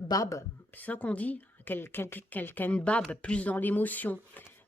babe, c'est ça qu'on dit? Quelqu'un de babe, plus dans l'émotion.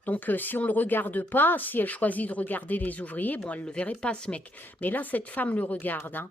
Donc, si on ne le regarde pas, si elle choisit de regarder les ouvriers, bon, elle ne le verrait pas, ce mec. Mais là, cette femme le regarde, hein.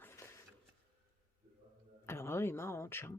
Alors là, elle est marrante, hein.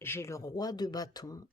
J'ai le roi de bâton.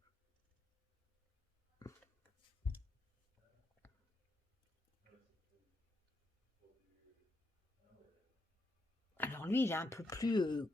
Alors lui, il est un peu plus...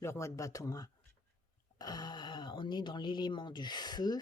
le roi de bâton. Hein. On est dans l'élément du feu.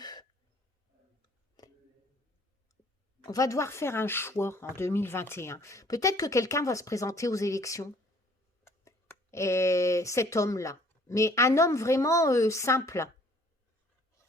On va devoir faire un choix en 2021. Peut-être que quelqu'un va se présenter aux élections. Et cet homme-là. Mais un homme vraiment simple.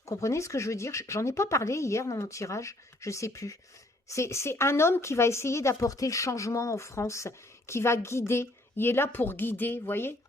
Comprenez ce que je veux dire? J'en ai pas parlé hier dans mon tirage, je sais plus. C'est un homme qui va essayer d'apporter le changement en France, qui va guider. Il est là pour guider, vous voyez?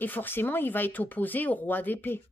Et forcément, il va être opposé au roi d'épée.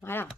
Voilà.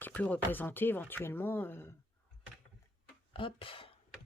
Qui peut représenter éventuellement... hop,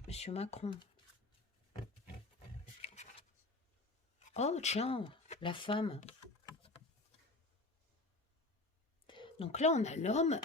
Monsieur Macron. Oh, tiens, la femme. Donc là, on a l'homme.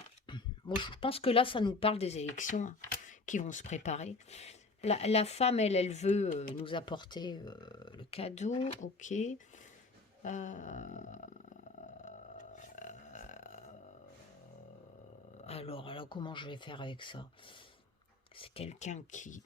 Moi, je pense que là, ça nous parle des élections hein, qui vont se préparer. La femme, elle veut nous apporter le cadeau. Ok. Alors, comment je vais faire avec ça? C'est quelqu'un qui...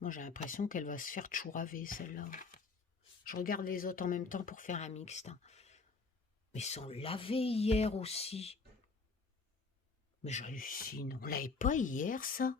Moi, j'ai l'impression qu'elle va se faire chouraver, celle-là. Je regarde les autres en même temps pour faire un mixte. Hein. Mais sont lavés hier aussi. Mais j'hallucine. On l'avait pas hier, ça?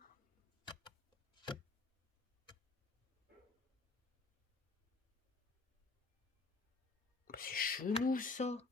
C'est chelou, ça.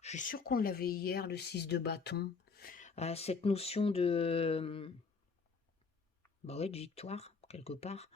Je suis sûre qu'on l'avait hier, le 6 de bâton. Cette notion de... Bah ouais, de victoire, quelque part.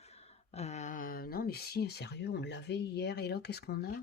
Non, mais si, sérieux, on l'avait hier. Et là, qu'est-ce qu'on a?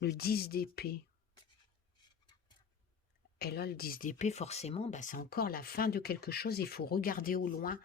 Le 10 d'épée. Et là, le 10 d'épée, forcément, bah, c'est encore la fin de quelque chose. Il faut regarder au loin,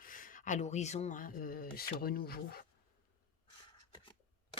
à l'horizon, hein, ce renouveau.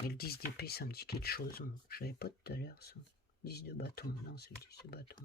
Mais le 10 d'épée, ça me dit quelque chose. Je n'avais pas tout à l'heure, ça. 10 de bâton. Non, c'est le 10 de bâton.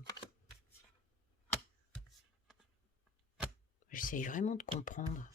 J'essaye vraiment de comprendre.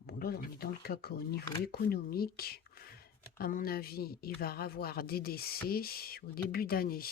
Bon, là, on est dans le caca au niveau économique. À mon avis, il va avoir des décès au début d'année.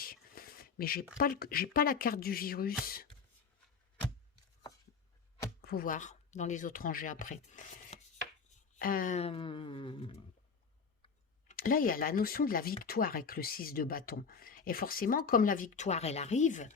Mais j'ai pas la carte du virus. Faut voir dans les autres rangées après. Là, il y a la notion de la victoire avec le 6 de bâton. Et forcément, comme la victoire, elle arrive,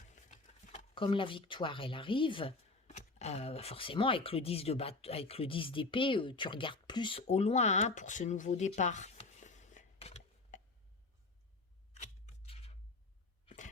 forcément, avec le 10 avec le 10 d'épée, tu regardes plus au loin hein, pour ce nouveau départ.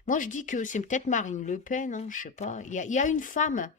Moi, je dis que c'est peut-être Marine Le Pen, hein, je sais pas. Il y a une femme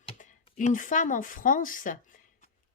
en France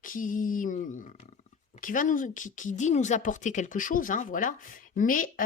qui dit nous apporter quelque chose, hein, voilà. Mais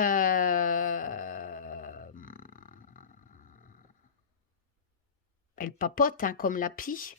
elle papote hein, comme la pie.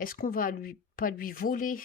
Est-ce qu'on va pas lui voler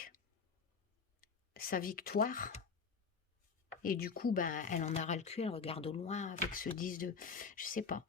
sa victoire? Et du coup, ben, elle en a ras le cul, elle regarde au loin avec ce 10 de... Je sais pas.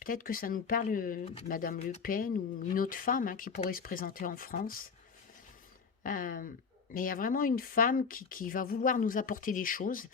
Peut-être que ça nous parle Madame Le Pen ou une autre femme hein, qui pourrait se présenter en France. Mais il y a vraiment une femme qui va vouloir nous apporter des choses.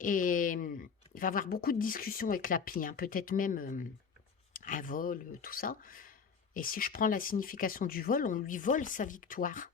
Et il va y avoir beaucoup de discussions avec la pie. Hein, peut-être même un vol, tout ça. Et si je prends la signification du vol, on lui vole sa victoire.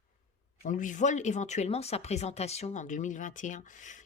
On lui vole éventuellement sa présentation en 2021.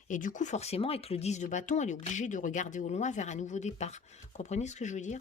Et du coup, forcément, avec le 10 de bâton, elle est obligée de regarder au loin vers un nouveau départ. Comprenez ce que je veux dire?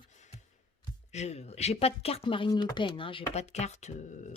J'ai pas de carte Marine Le Pen, hein, j'ai pas de carte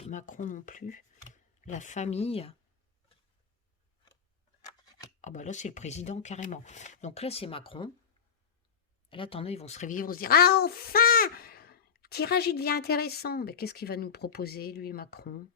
Macron non plus. La famille. Ah bah là, c'est le président carrément. Donc là, c'est Macron. Là, attendez, ils vont se réveiller, ils vont se dire « Ah, enfin! Tirage, il devient intéressant. » Mais qu'est-ce qu'il va nous proposer, lui, Macron?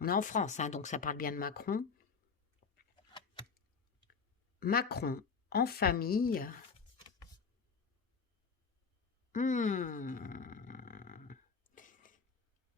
On est en France, hein, donc ça parle bien de Macron. Macron en famille.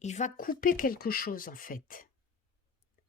Il va couper quelque chose, en fait.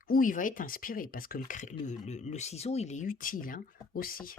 Ou il va être inspiré, parce que le ciseau, il est utile hein, aussi.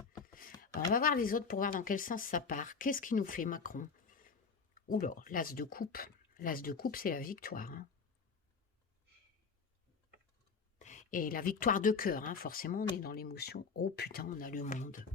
Alors, on va voir les autres pour voir dans quel sens ça part. Qu'est-ce qui nous fait Macron? Oula, l'as de coupe. L'as de coupe, c'est la victoire. Hein. Et la victoire de cœur, hein, forcément, on est dans l'émotion. Oh putain, on a le monde.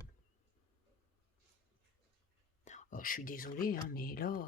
Oh, je suis désolée, hein, mais là,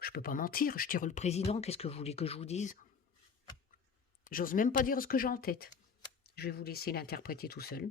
je peux pas mentir. Je tire le président, qu'est-ce que vous voulez que je vous dise? J'ose même pas dire ce que j'ai en tête. Je vais vous laisser l'interpréter tout seul.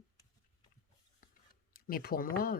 Mais pour moi,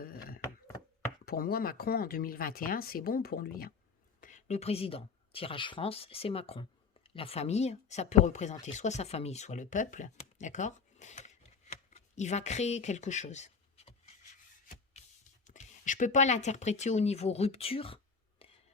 Macron en 2021, c'est bon pour lui. Hein. Le président, tirage France, c'est Macron. la famille, ça peut représenter soit sa famille, soit le peuple, d'accord? Il va créer quelque chose. Je ne peux pas l'interpréter au niveau rupture,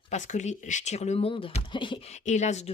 parce que je tire le monde, hélas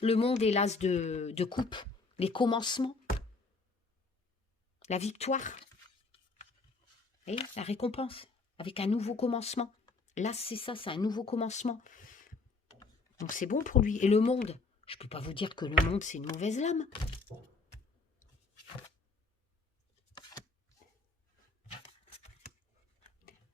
le monde est l'as de coupe, les commencements, la victoire, et la récompense, avec un nouveau commencement. Là, c'est ça, c'est un nouveau commencement. Donc c'est bon pour lui. Et le monde, je ne peux pas vous dire que le monde, c'est une mauvaise lame.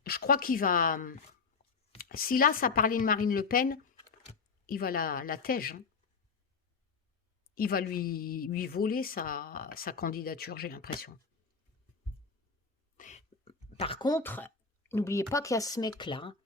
Je crois qu'il va... Si là, ça parlait de Marine Le Pen, il va la tège. Hein. Il va lui voler sa candidature, j'ai l'impression. Par contre, n'oubliez pas qu'il y a ce mec-là. Hein.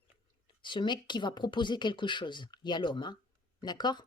Ce mec qui va proposer quelque chose. Il y a l'homme, hein. D'accord?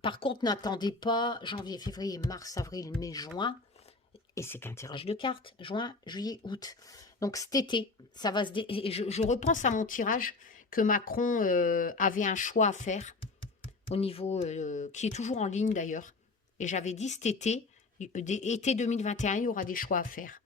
Par contre, n'attendez pas janvier, février, mars, avril, mai, juin. Et c'est qu'un tirage de cartes. Juin, juillet, août. Donc cet été, ça va se... Et je repense à mon tirage que Macron avait un choix à faire au niveau... qui est toujours en ligne d'ailleurs. Et j'avais dit cet été, été 2021, il y aura des choix à faire.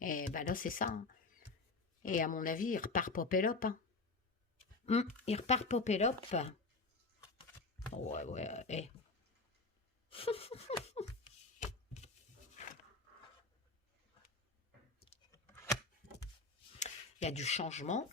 Et ben là, c'est ça. Hein. Et à mon avis, il repart Popelop. Hein. Il repart Popelop. Ouais, ouais, ouais. Il y a du changement.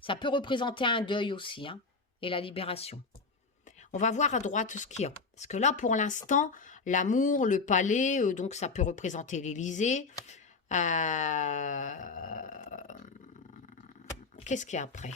Ça peut représenter un deuil aussi, hein, et la libération. On va voir à droite ce qu'il y a. Parce que là, pour l'instant, l'amour, le palais, donc ça peut représenter l'Élysée. Qu'est-ce qu'il y a après?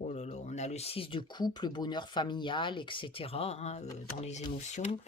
Oh là là, on a le 6 de coupe, le bonheur familial, etc. Hein, dans les émotions.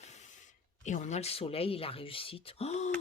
Et on a le soleil et la réussite. Oh!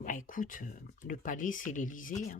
Bah écoute, le palais, c'est l'Élysée. Hein.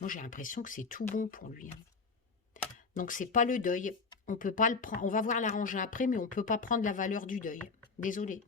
Moi, j'ai l'impression que c'est tout bon pour lui. Hein. Donc, c'est pas le deuil. On peut pas le prendre. On va voir l'arranger après, mais on peut pas prendre la valeur du deuil. Désolée.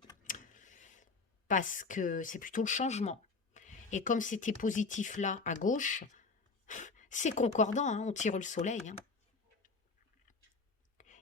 Parce que c'est plutôt le changement. Et comme c'était positif là, à gauche, c'est concordant. Hein, on tire le soleil. Hein.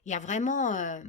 Il y a vraiment...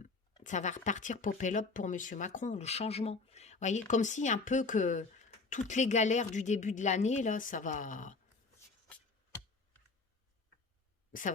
ça va repartir Popelop pour M. Macron, le changement. Vous voyez, comme si un peu que toutes les galères du début de l'année, là, ça va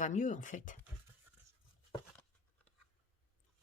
mieux, en fait.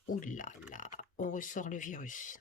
Ouh là là, on ressort le virus.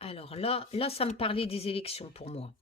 Alors là, ça me parlait des élections pour moi.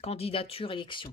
Candidature, élection.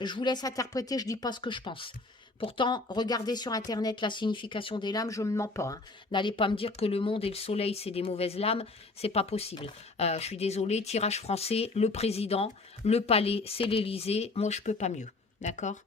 Je vous laisse interpréter, je ne dis pas ce que je pense. Pourtant, regardez sur Internet la signification des lames, je ne me mens pas. Hein. N'allez pas me dire que le monde et le soleil, c'est des mauvaises lames. C'est pas possible. Je suis désolée, tirage français, le président, le palais, c'est l'Élysée. Moi, je ne peux pas mieux. D'accord?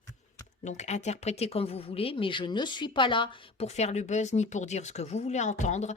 Donc, interprétez comme vous voulez, mais je ne suis pas là pour faire le buzz ni pour dire ce que vous voulez entendre.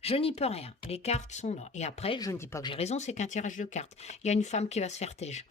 Je n'y peux rien. Les cartes sont là. Et après, je ne dis pas que j'ai raison, c'est qu'un tirage de cartes. Il y a une femme qui va se faire tège.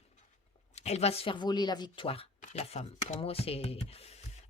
Elle va se faire voler la victoire, la femme. Pour moi, c'est...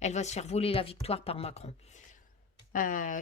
Elle va se faire voler la victoire par Macron.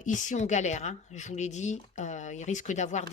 Ici, on galère, hein, je vous l'ai dit. Il risque d'avoir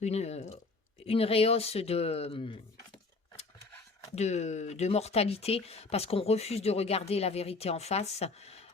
une réhausse de mortalité parce qu'on refuse de regarder la vérité en face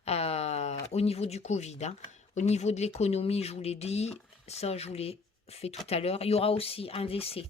au niveau du Covid. Hein. Au niveau de l'économie, je vous l'ai dit, ça, je vous l'ai fait tout à l'heure. Il y aura aussi un décès.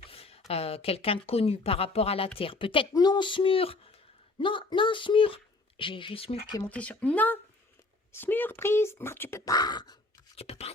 Quelqu'un de connu par rapport à la Terre. Peut-être non, Smur. Non, Smur. J'ai Smur qui est monté sur... Non, Smur, prise. Non, tu peux pas. Tu peux pas.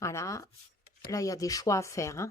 Voilà. Là, il y a des choix à faire.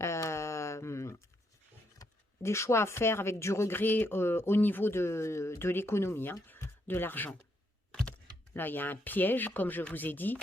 Hein. Des choix à faire avec du regret au niveau de l'économie, hein, de l'argent. Là, il y a un piège, comme je vous ai dit.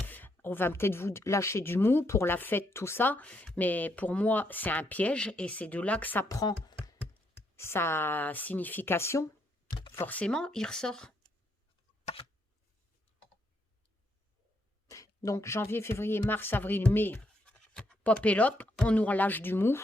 On va peut-être vous lâcher du mou pour la fête, tout ça. Mais pour moi, c'est un piège. Et c'est de là que ça prend sa signification. Forcément, il ressort. Donc, janvier, février, mars, avril, mai, Popelop, on nous relâche du mou.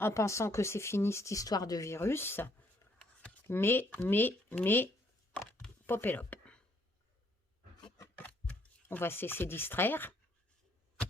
En pensant que c'est fini cette histoire de virus. Mais, Popelop. On va se laisser distraire.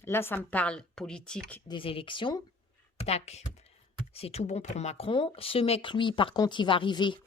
Là, ça me parle politique des élections. Tac, c'est tout bon pour Macron. Ce mec, lui, par contre, il va arriver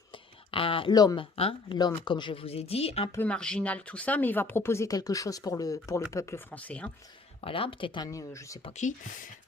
à l'homme, hein, l'homme, comme je vous ai dit, un peu marginal, tout ça, mais il va proposer quelque chose pour le peuple français. Hein. Voilà, peut-être un, je ne sais pas qui.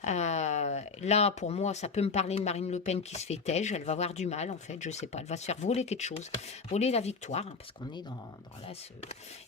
Là, pour moi, ça peut me parler de Marine Le Pen qui se fait têche. Elle va avoir du mal, en fait, je ne sais pas. Elle va se faire voler quelque chose, voler la victoire, hein, parce qu'on est dans là.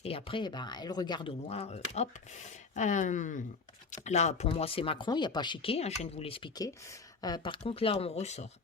Et après, ben, elle regarde au loin, hop. Là, pour moi, c'est Macron, il n'y a pas chiqué, hein, je viens de vous l'expliquer. Par contre, là, on ressort.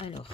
Alors,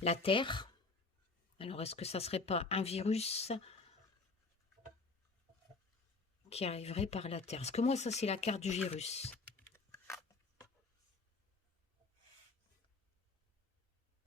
la Terre. Alors, est-ce que ça serait pas un virus qui arriverait par la Terre? Parce que moi, ça, c'est la carte du virus.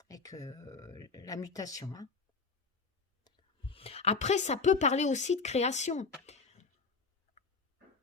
Avec la mutation. Hein. Après, ça peut parler aussi de création.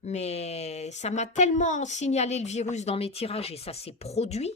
Mais ça m'a tellement signalé le virus dans mes tirages et ça s'est produit.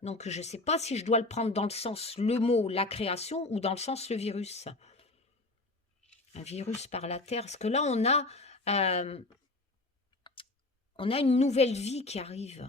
Donc, je ne sais pas si je dois le prendre dans le sens, le mot, la création, ou dans le sens, le virus. Un virus par la Terre. Parce que là, on a une nouvelle vie qui arrive.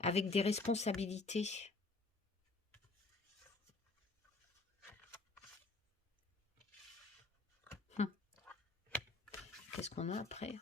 Avec des responsabilités. Qu'est-ce qu'on a après?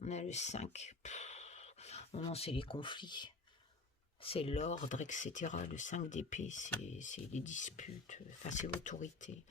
On a le 5. Oh non, c'est les conflits. C'est l'ordre, etc. Le 5 d'épée, c'est les disputes. Enfin, c'est l'autorité.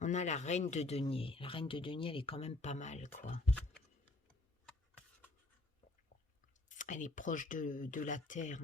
On a la reine de denier. La reine de denier, elle est quand même pas mal, quoi. Elle est proche de la terre.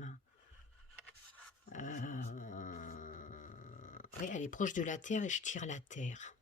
Oui, elle est proche de la terre et je tire la terre.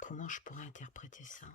Comment je pourrais interpréter ça?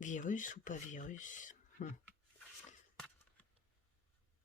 Virus ou pas virus?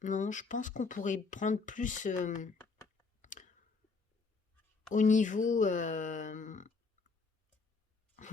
Non, je pense qu'on pourrait prendre plus au niveau...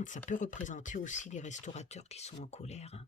ça peut représenter aussi les restaurateurs qui sont en colère. Hein.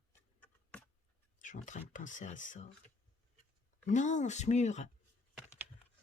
Je suis en train de penser à ça. Non, on se mure.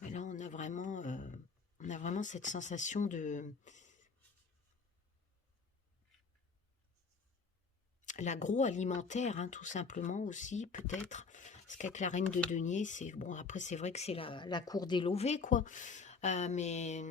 Mais là, on a vraiment cette sensation de... L'agroalimentaire, hein, tout simplement aussi, peut-être. Parce qu'avec la reine de denier, c'est... Bon, après, c'est vrai que c'est la cour des lovés, quoi. Mais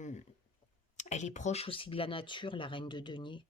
elle est proche aussi de la nature, la reine de denier.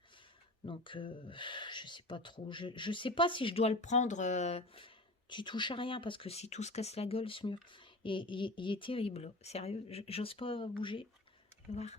Donc, je sais pas trop. Je sais pas si je dois le prendre... tu touches à rien, parce que si tout se casse la gueule, ce mur... Il est terrible, sérieux. J'ose pas bouger. Je vais voir.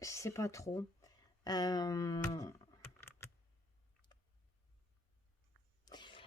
Je sais pas trop. La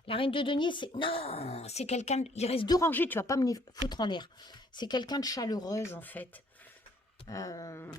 reine de denier, c'est... Non, c'est quelqu'un... Il reste 2 rangées, tu vas pas me les foutre en l'air. C'est quelqu'un de chaleureuse, en fait. Elle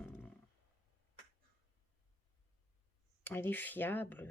est fiable.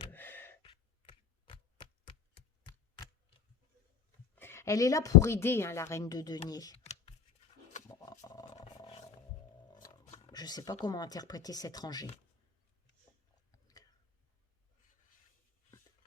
Elle est là pour aider, hein, la reine de denier. Je ne sais pas comment interpréter cette rangée.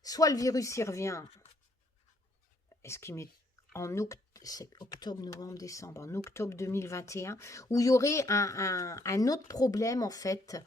Soit le virus y revient. Est-ce qu'il met en octobre, novembre, décembre, en octobre 2021, où il y aurait un autre problème, en fait,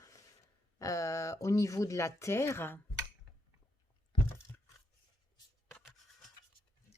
au niveau de la Terre,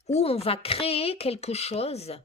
où on va créer quelque chose,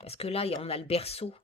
parce que là, on a le berceau,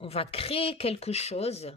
on va créer quelque chose,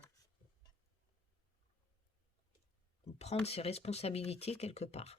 prendre ses responsabilités quelque part.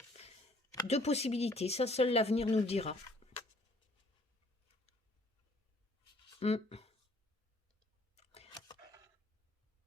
2 possibilités, ça seul l'avenir nous le dira.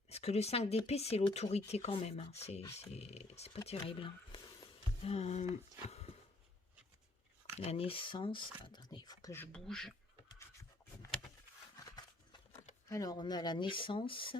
Parce que le 5 d'épée, c'est l'autorité quand même. Hein. C'est pas terrible. Hein. La naissance. Attendez, il faut que je bouge. Alors, on a la naissance.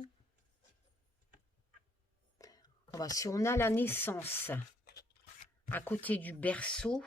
Si on a la naissance à côté du berceau,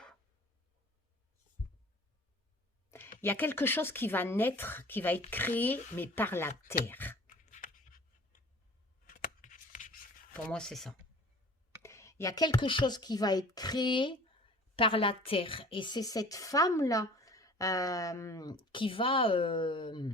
Il y a quelque chose qui va naître, qui va être créé, mais par la terre. Pour moi, c'est ça. Il y a quelque chose qui va être créé par la terre. Et c'est cette femme-là qui va le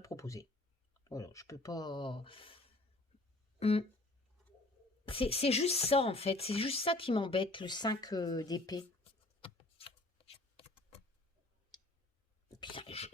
proposer. Voilà, je peux pas... C'est juste ça, en fait. C'est juste ça qui m'embête, le 5 d'épée.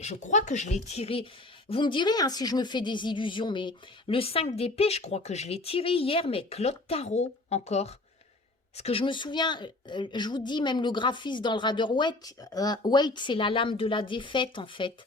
Je crois que je l'ai tiré. Vous me direz hein, si je me fais des illusions, mais le 5 d'épée, je crois que je l'ai tiré hier, mais Claude Tarot, encore. Parce que je me souviens, je vous dis, même le graphiste dans le Rider-Waite, c'est la lame de la défaite, en fait.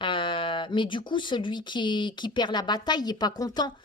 Mais du coup, celui qui perd la bataille, il n'est pas content.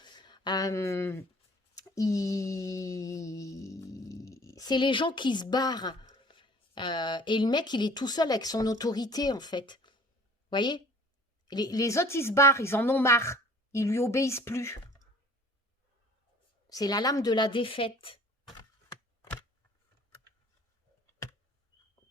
C'est les gens qui se barrent. Et le mec, il est tout seul avec son autorité, en fait. Vous voyez, les autres, ils se barrent, ils en ont marre. Ils lui obéissent plus. C'est la lame de la défaite.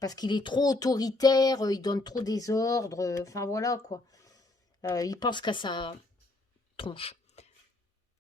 Parce qu'il est trop autoritaire, il donne trop des ordres, enfin voilà, quoi. Il pense qu'à sa tronche.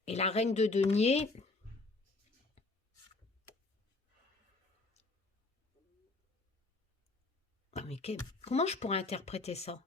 Et la reine de denier... Ah, mais comment je pourrais interpréter ça?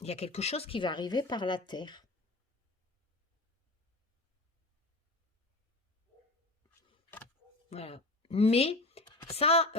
Il y a quelque chose qui va arriver par la terre. Voilà. Mais ça,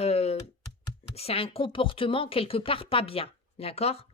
c'est un comportement quelque part pas bien. D'accord?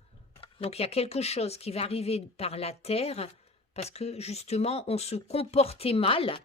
Donc, il y a quelque chose qui va arriver par la terre parce que, justement, on se comportait mal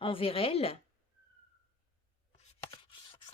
envers elle.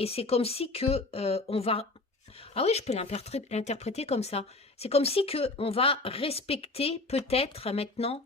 Et c'est comme si que on va... Ah oui, je peux l'interpréter comme ça. C'est comme si que on va respecter peut-être maintenant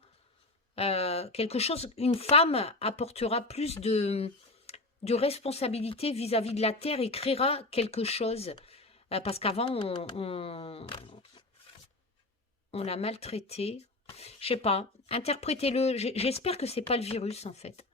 quelque chose. Une femme apportera plus de responsabilité vis-à-vis de la terre et créera quelque chose. Parce qu'avant, on l'a maltraité. Je sais pas. Interprétez-le. J'espère que c'est pas le virus, en fait.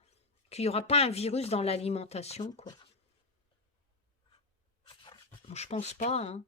Qu'il n'y aura pas un virus dans l'alimentation, quoi. Je pense pas, hein.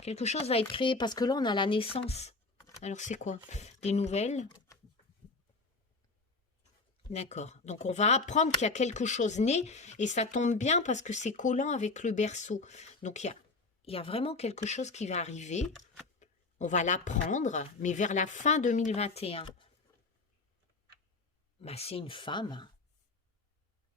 Quelque chose va être créé parce que là, on a la naissance. Alors, c'est quoi? Des nouvelles? D'accord. Donc, on va apprendre qu'il y a quelque chose né et ça tombe bien parce que c'est collant avec le berceau. Donc, il y a vraiment quelque chose qui va arriver. On va l'apprendre, mais vers la fin 2021. Bah, c'est une femme.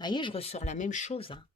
Vous voyez, je ressors la même chose. Hein.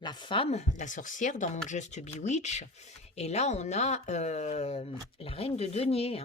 La femme, la sorcière dans mon Just Bewitch. Et là, on a la reine de denier. Hein.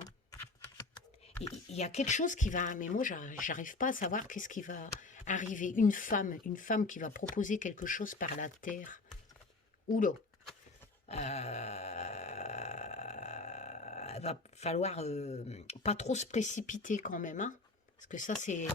Il y a quelque chose qui va... Mais moi, j'arrive pas à savoir qu'est-ce qui va arriver. Une femme qui va proposer quelque chose par la terre. Oula. Il va falloir pas trop se précipiter quand même. Hein, parce que ça, c'est...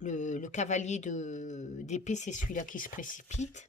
Le cavalier d'épée, c'est celui-là qui se précipite.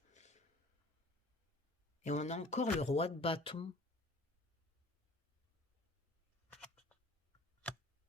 Et on a encore le roi de bâton.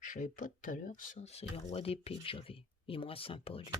Je savais pas tout à l'heure, ça. C'est le roi d'épée que j'avais. Il est moins sympa, lui.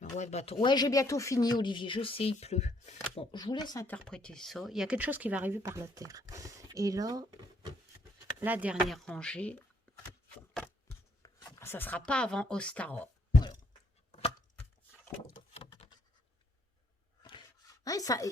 Le roi de bâton. Ouais, j'ai bientôt fini, Olivier. Je sais, il pleut. Bon, je vous laisse interpréter ça. Il y a quelque chose qui va arriver par la terre. Et là, la dernière rangée... Ça ne sera pas avant Ostara. Voilà.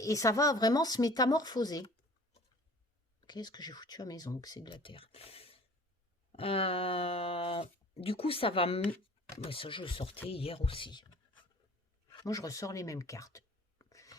Et ça va vraiment se métamorphoser. Qu'est-ce que j'ai foutu à mes ongles? C'est de la terre. Du coup, ça va... Mais ça, je le sortais hier aussi. Moi, je ressors les mêmes cartes.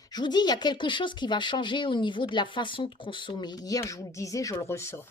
Je vous dis, il y a quelque chose qui va changer au niveau de la façon de consommer. Hier, je vous le disais, je le ressors.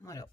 Voilà.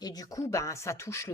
Et du coup, ben, ça touche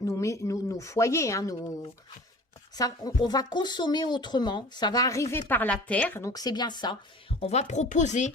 nos foyers. Hein, on va consommer autrement. Ça va arriver par la terre. Donc, c'est bien ça. On va proposer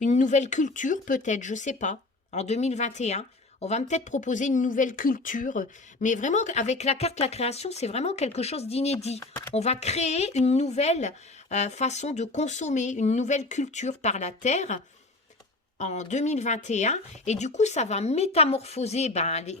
une nouvelle culture, peut-être, je ne sais pas. En 2021, on va peut-être proposer une nouvelle culture. Mais vraiment, avec la carte La Création, c'est vraiment quelque chose d'inédit. On va créer une nouvelle façon de consommer, une nouvelle culture par la terre. en 2021 et du coup ça va métamorphoser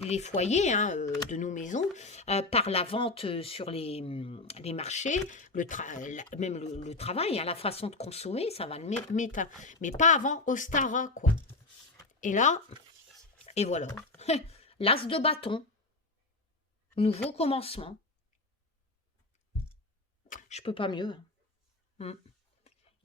les foyers hein, de nos maisons par la vente sur les marchés, même le travail, hein, la façon de consommer, ça va le mais pas avant Ostara quoi. Et là, et voilà, l'as de bâton, nouveau commencement, je peux pas mieux. Mm.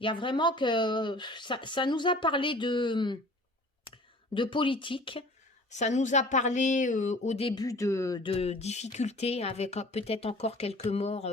Il y a vraiment que ça nous a parlé de politique. Ça nous a parlé au début de difficultés, avec peut-être encore quelques morts,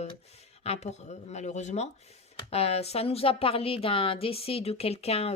malheureusement. Ça nous a parlé d'un décès de quelqu'un,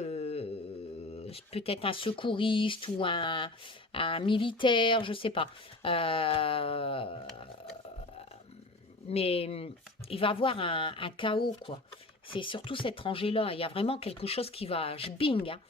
peut-être un secouriste ou un militaire, je ne sais pas. Mais il va y avoir un chaos, quoi. C'est surtout cette rangée-là. Il y a vraiment quelque chose qui va... Bing hein.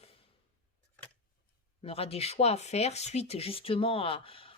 On aura des choix à faire suite justement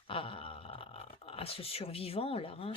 à ce survivant-là, hein,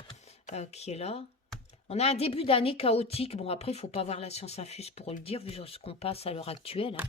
qui est là. On a un début d'année chaotique. Bon, après, il ne faut pas voir la science infuse pour le dire, vu ce qu'on passe à l'heure actuelle. Hein.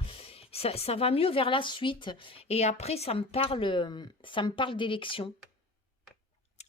Ça va mieux vers la suite. Et après, ça me parle d'élection.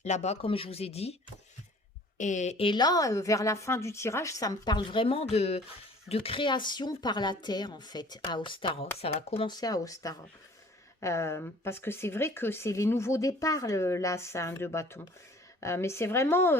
Là-bas, comme je vous ai dit. Et là, vers la fin du tirage, ça me parle vraiment de création par la terre, en fait, à Ostara. Ça va commencer à Ostara. Parce que c'est vrai que c'est les nouveaux départs, l'as hein, de bâton. Mais c'est vraiment...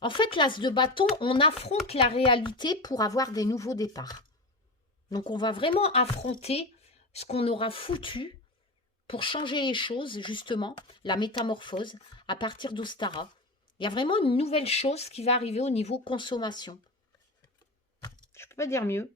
En fait, l'as de bâton, on affronte la réalité pour avoir des nouveaux départs. Donc, on va vraiment affronter ce qu'on aura foutu pour changer les choses, justement, la métamorphose, à partir d'Ostara. Il y a vraiment une nouvelle chose qui va arriver au niveau consommation. Je ne peux pas dire mieux.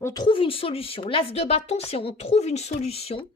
On trouve une solution. L'as de bâton, c'est on trouve une solution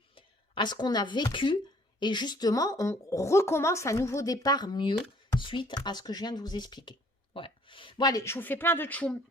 à ce qu'on a vécu et justement, on recommence un nouveau départ mieux suite à ce que je viens de vous expliquer. Ouais. Bon, allez, je vous fais plein de tchoum.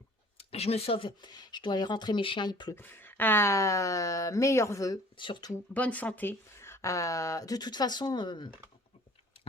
Je me sauve. Je dois aller rentrer, mes chiens, il pleut. Meilleurs vœux, surtout. Bonne santé. De toute façon,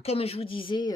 comme je vous disais,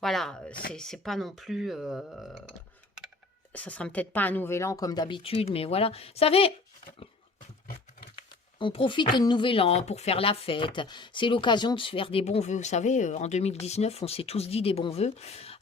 voilà, c'est pas non plus... ça sera peut-être pas un nouvel an comme d'habitude, mais voilà. Vous savez, on profite de nouvel an pour faire la fête. C'est l'occasion de se faire des bons vœux. Vous savez, en 2019, on s'est tous dit des bons vœux.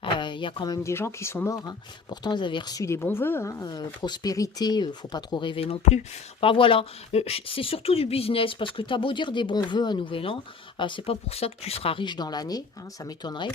Il y a quand même des gens qui sont morts. Hein. Pourtant, ils avaient reçu des bons vœux. Hein. Prospérité, faut pas trop rêver non plus. Enfin voilà, c'est surtout du business parce que tu as beau dire des bons vœux à Nouvel An, c'est pas pour ça que tu seras riche dans l'année, hein, ça m'étonnerait,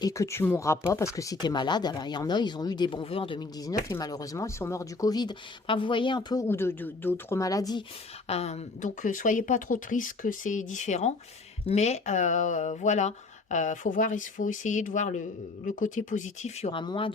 et que tu mourras pas parce que si tu es malade, il y en a, ils ont eu des bons vœux en 2019 et malheureusement, ils sont morts du Covid. Enfin, vous voyez un peu, ou d'autres maladies. Donc, soyez pas trop tristes que c'est différent. Mais voilà. Il faut essayer de voir le côté positif. Il y aura moins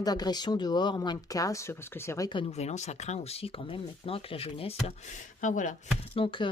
d'agressions dehors, moins de casse, parce que c'est vrai qu'à Nouvel An, ça craint aussi quand même maintenant avec la jeunesse. Là. Enfin, voilà. Donc,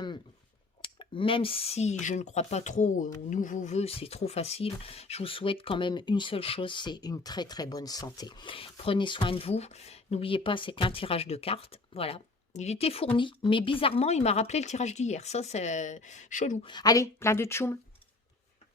même si je ne crois pas trop aux nouveaux vœux, c'est trop facile, je vous souhaite quand même une seule chose, c'est une très très bonne santé. Prenez soin de vous. N'oubliez pas, c'est qu'un tirage de cartes. Voilà. Il était fourni, mais bizarrement, il m'a rappelé le tirage d'hier. Ça, c'est chelou. Allez, plein de tchoum.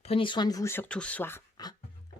Prenez soin de vous, surtout ce soir. Hein.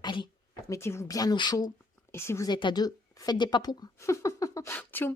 Allez, mettez-vous bien au chaud. Et si vous êtes à deux, faites des papous. Tchoum.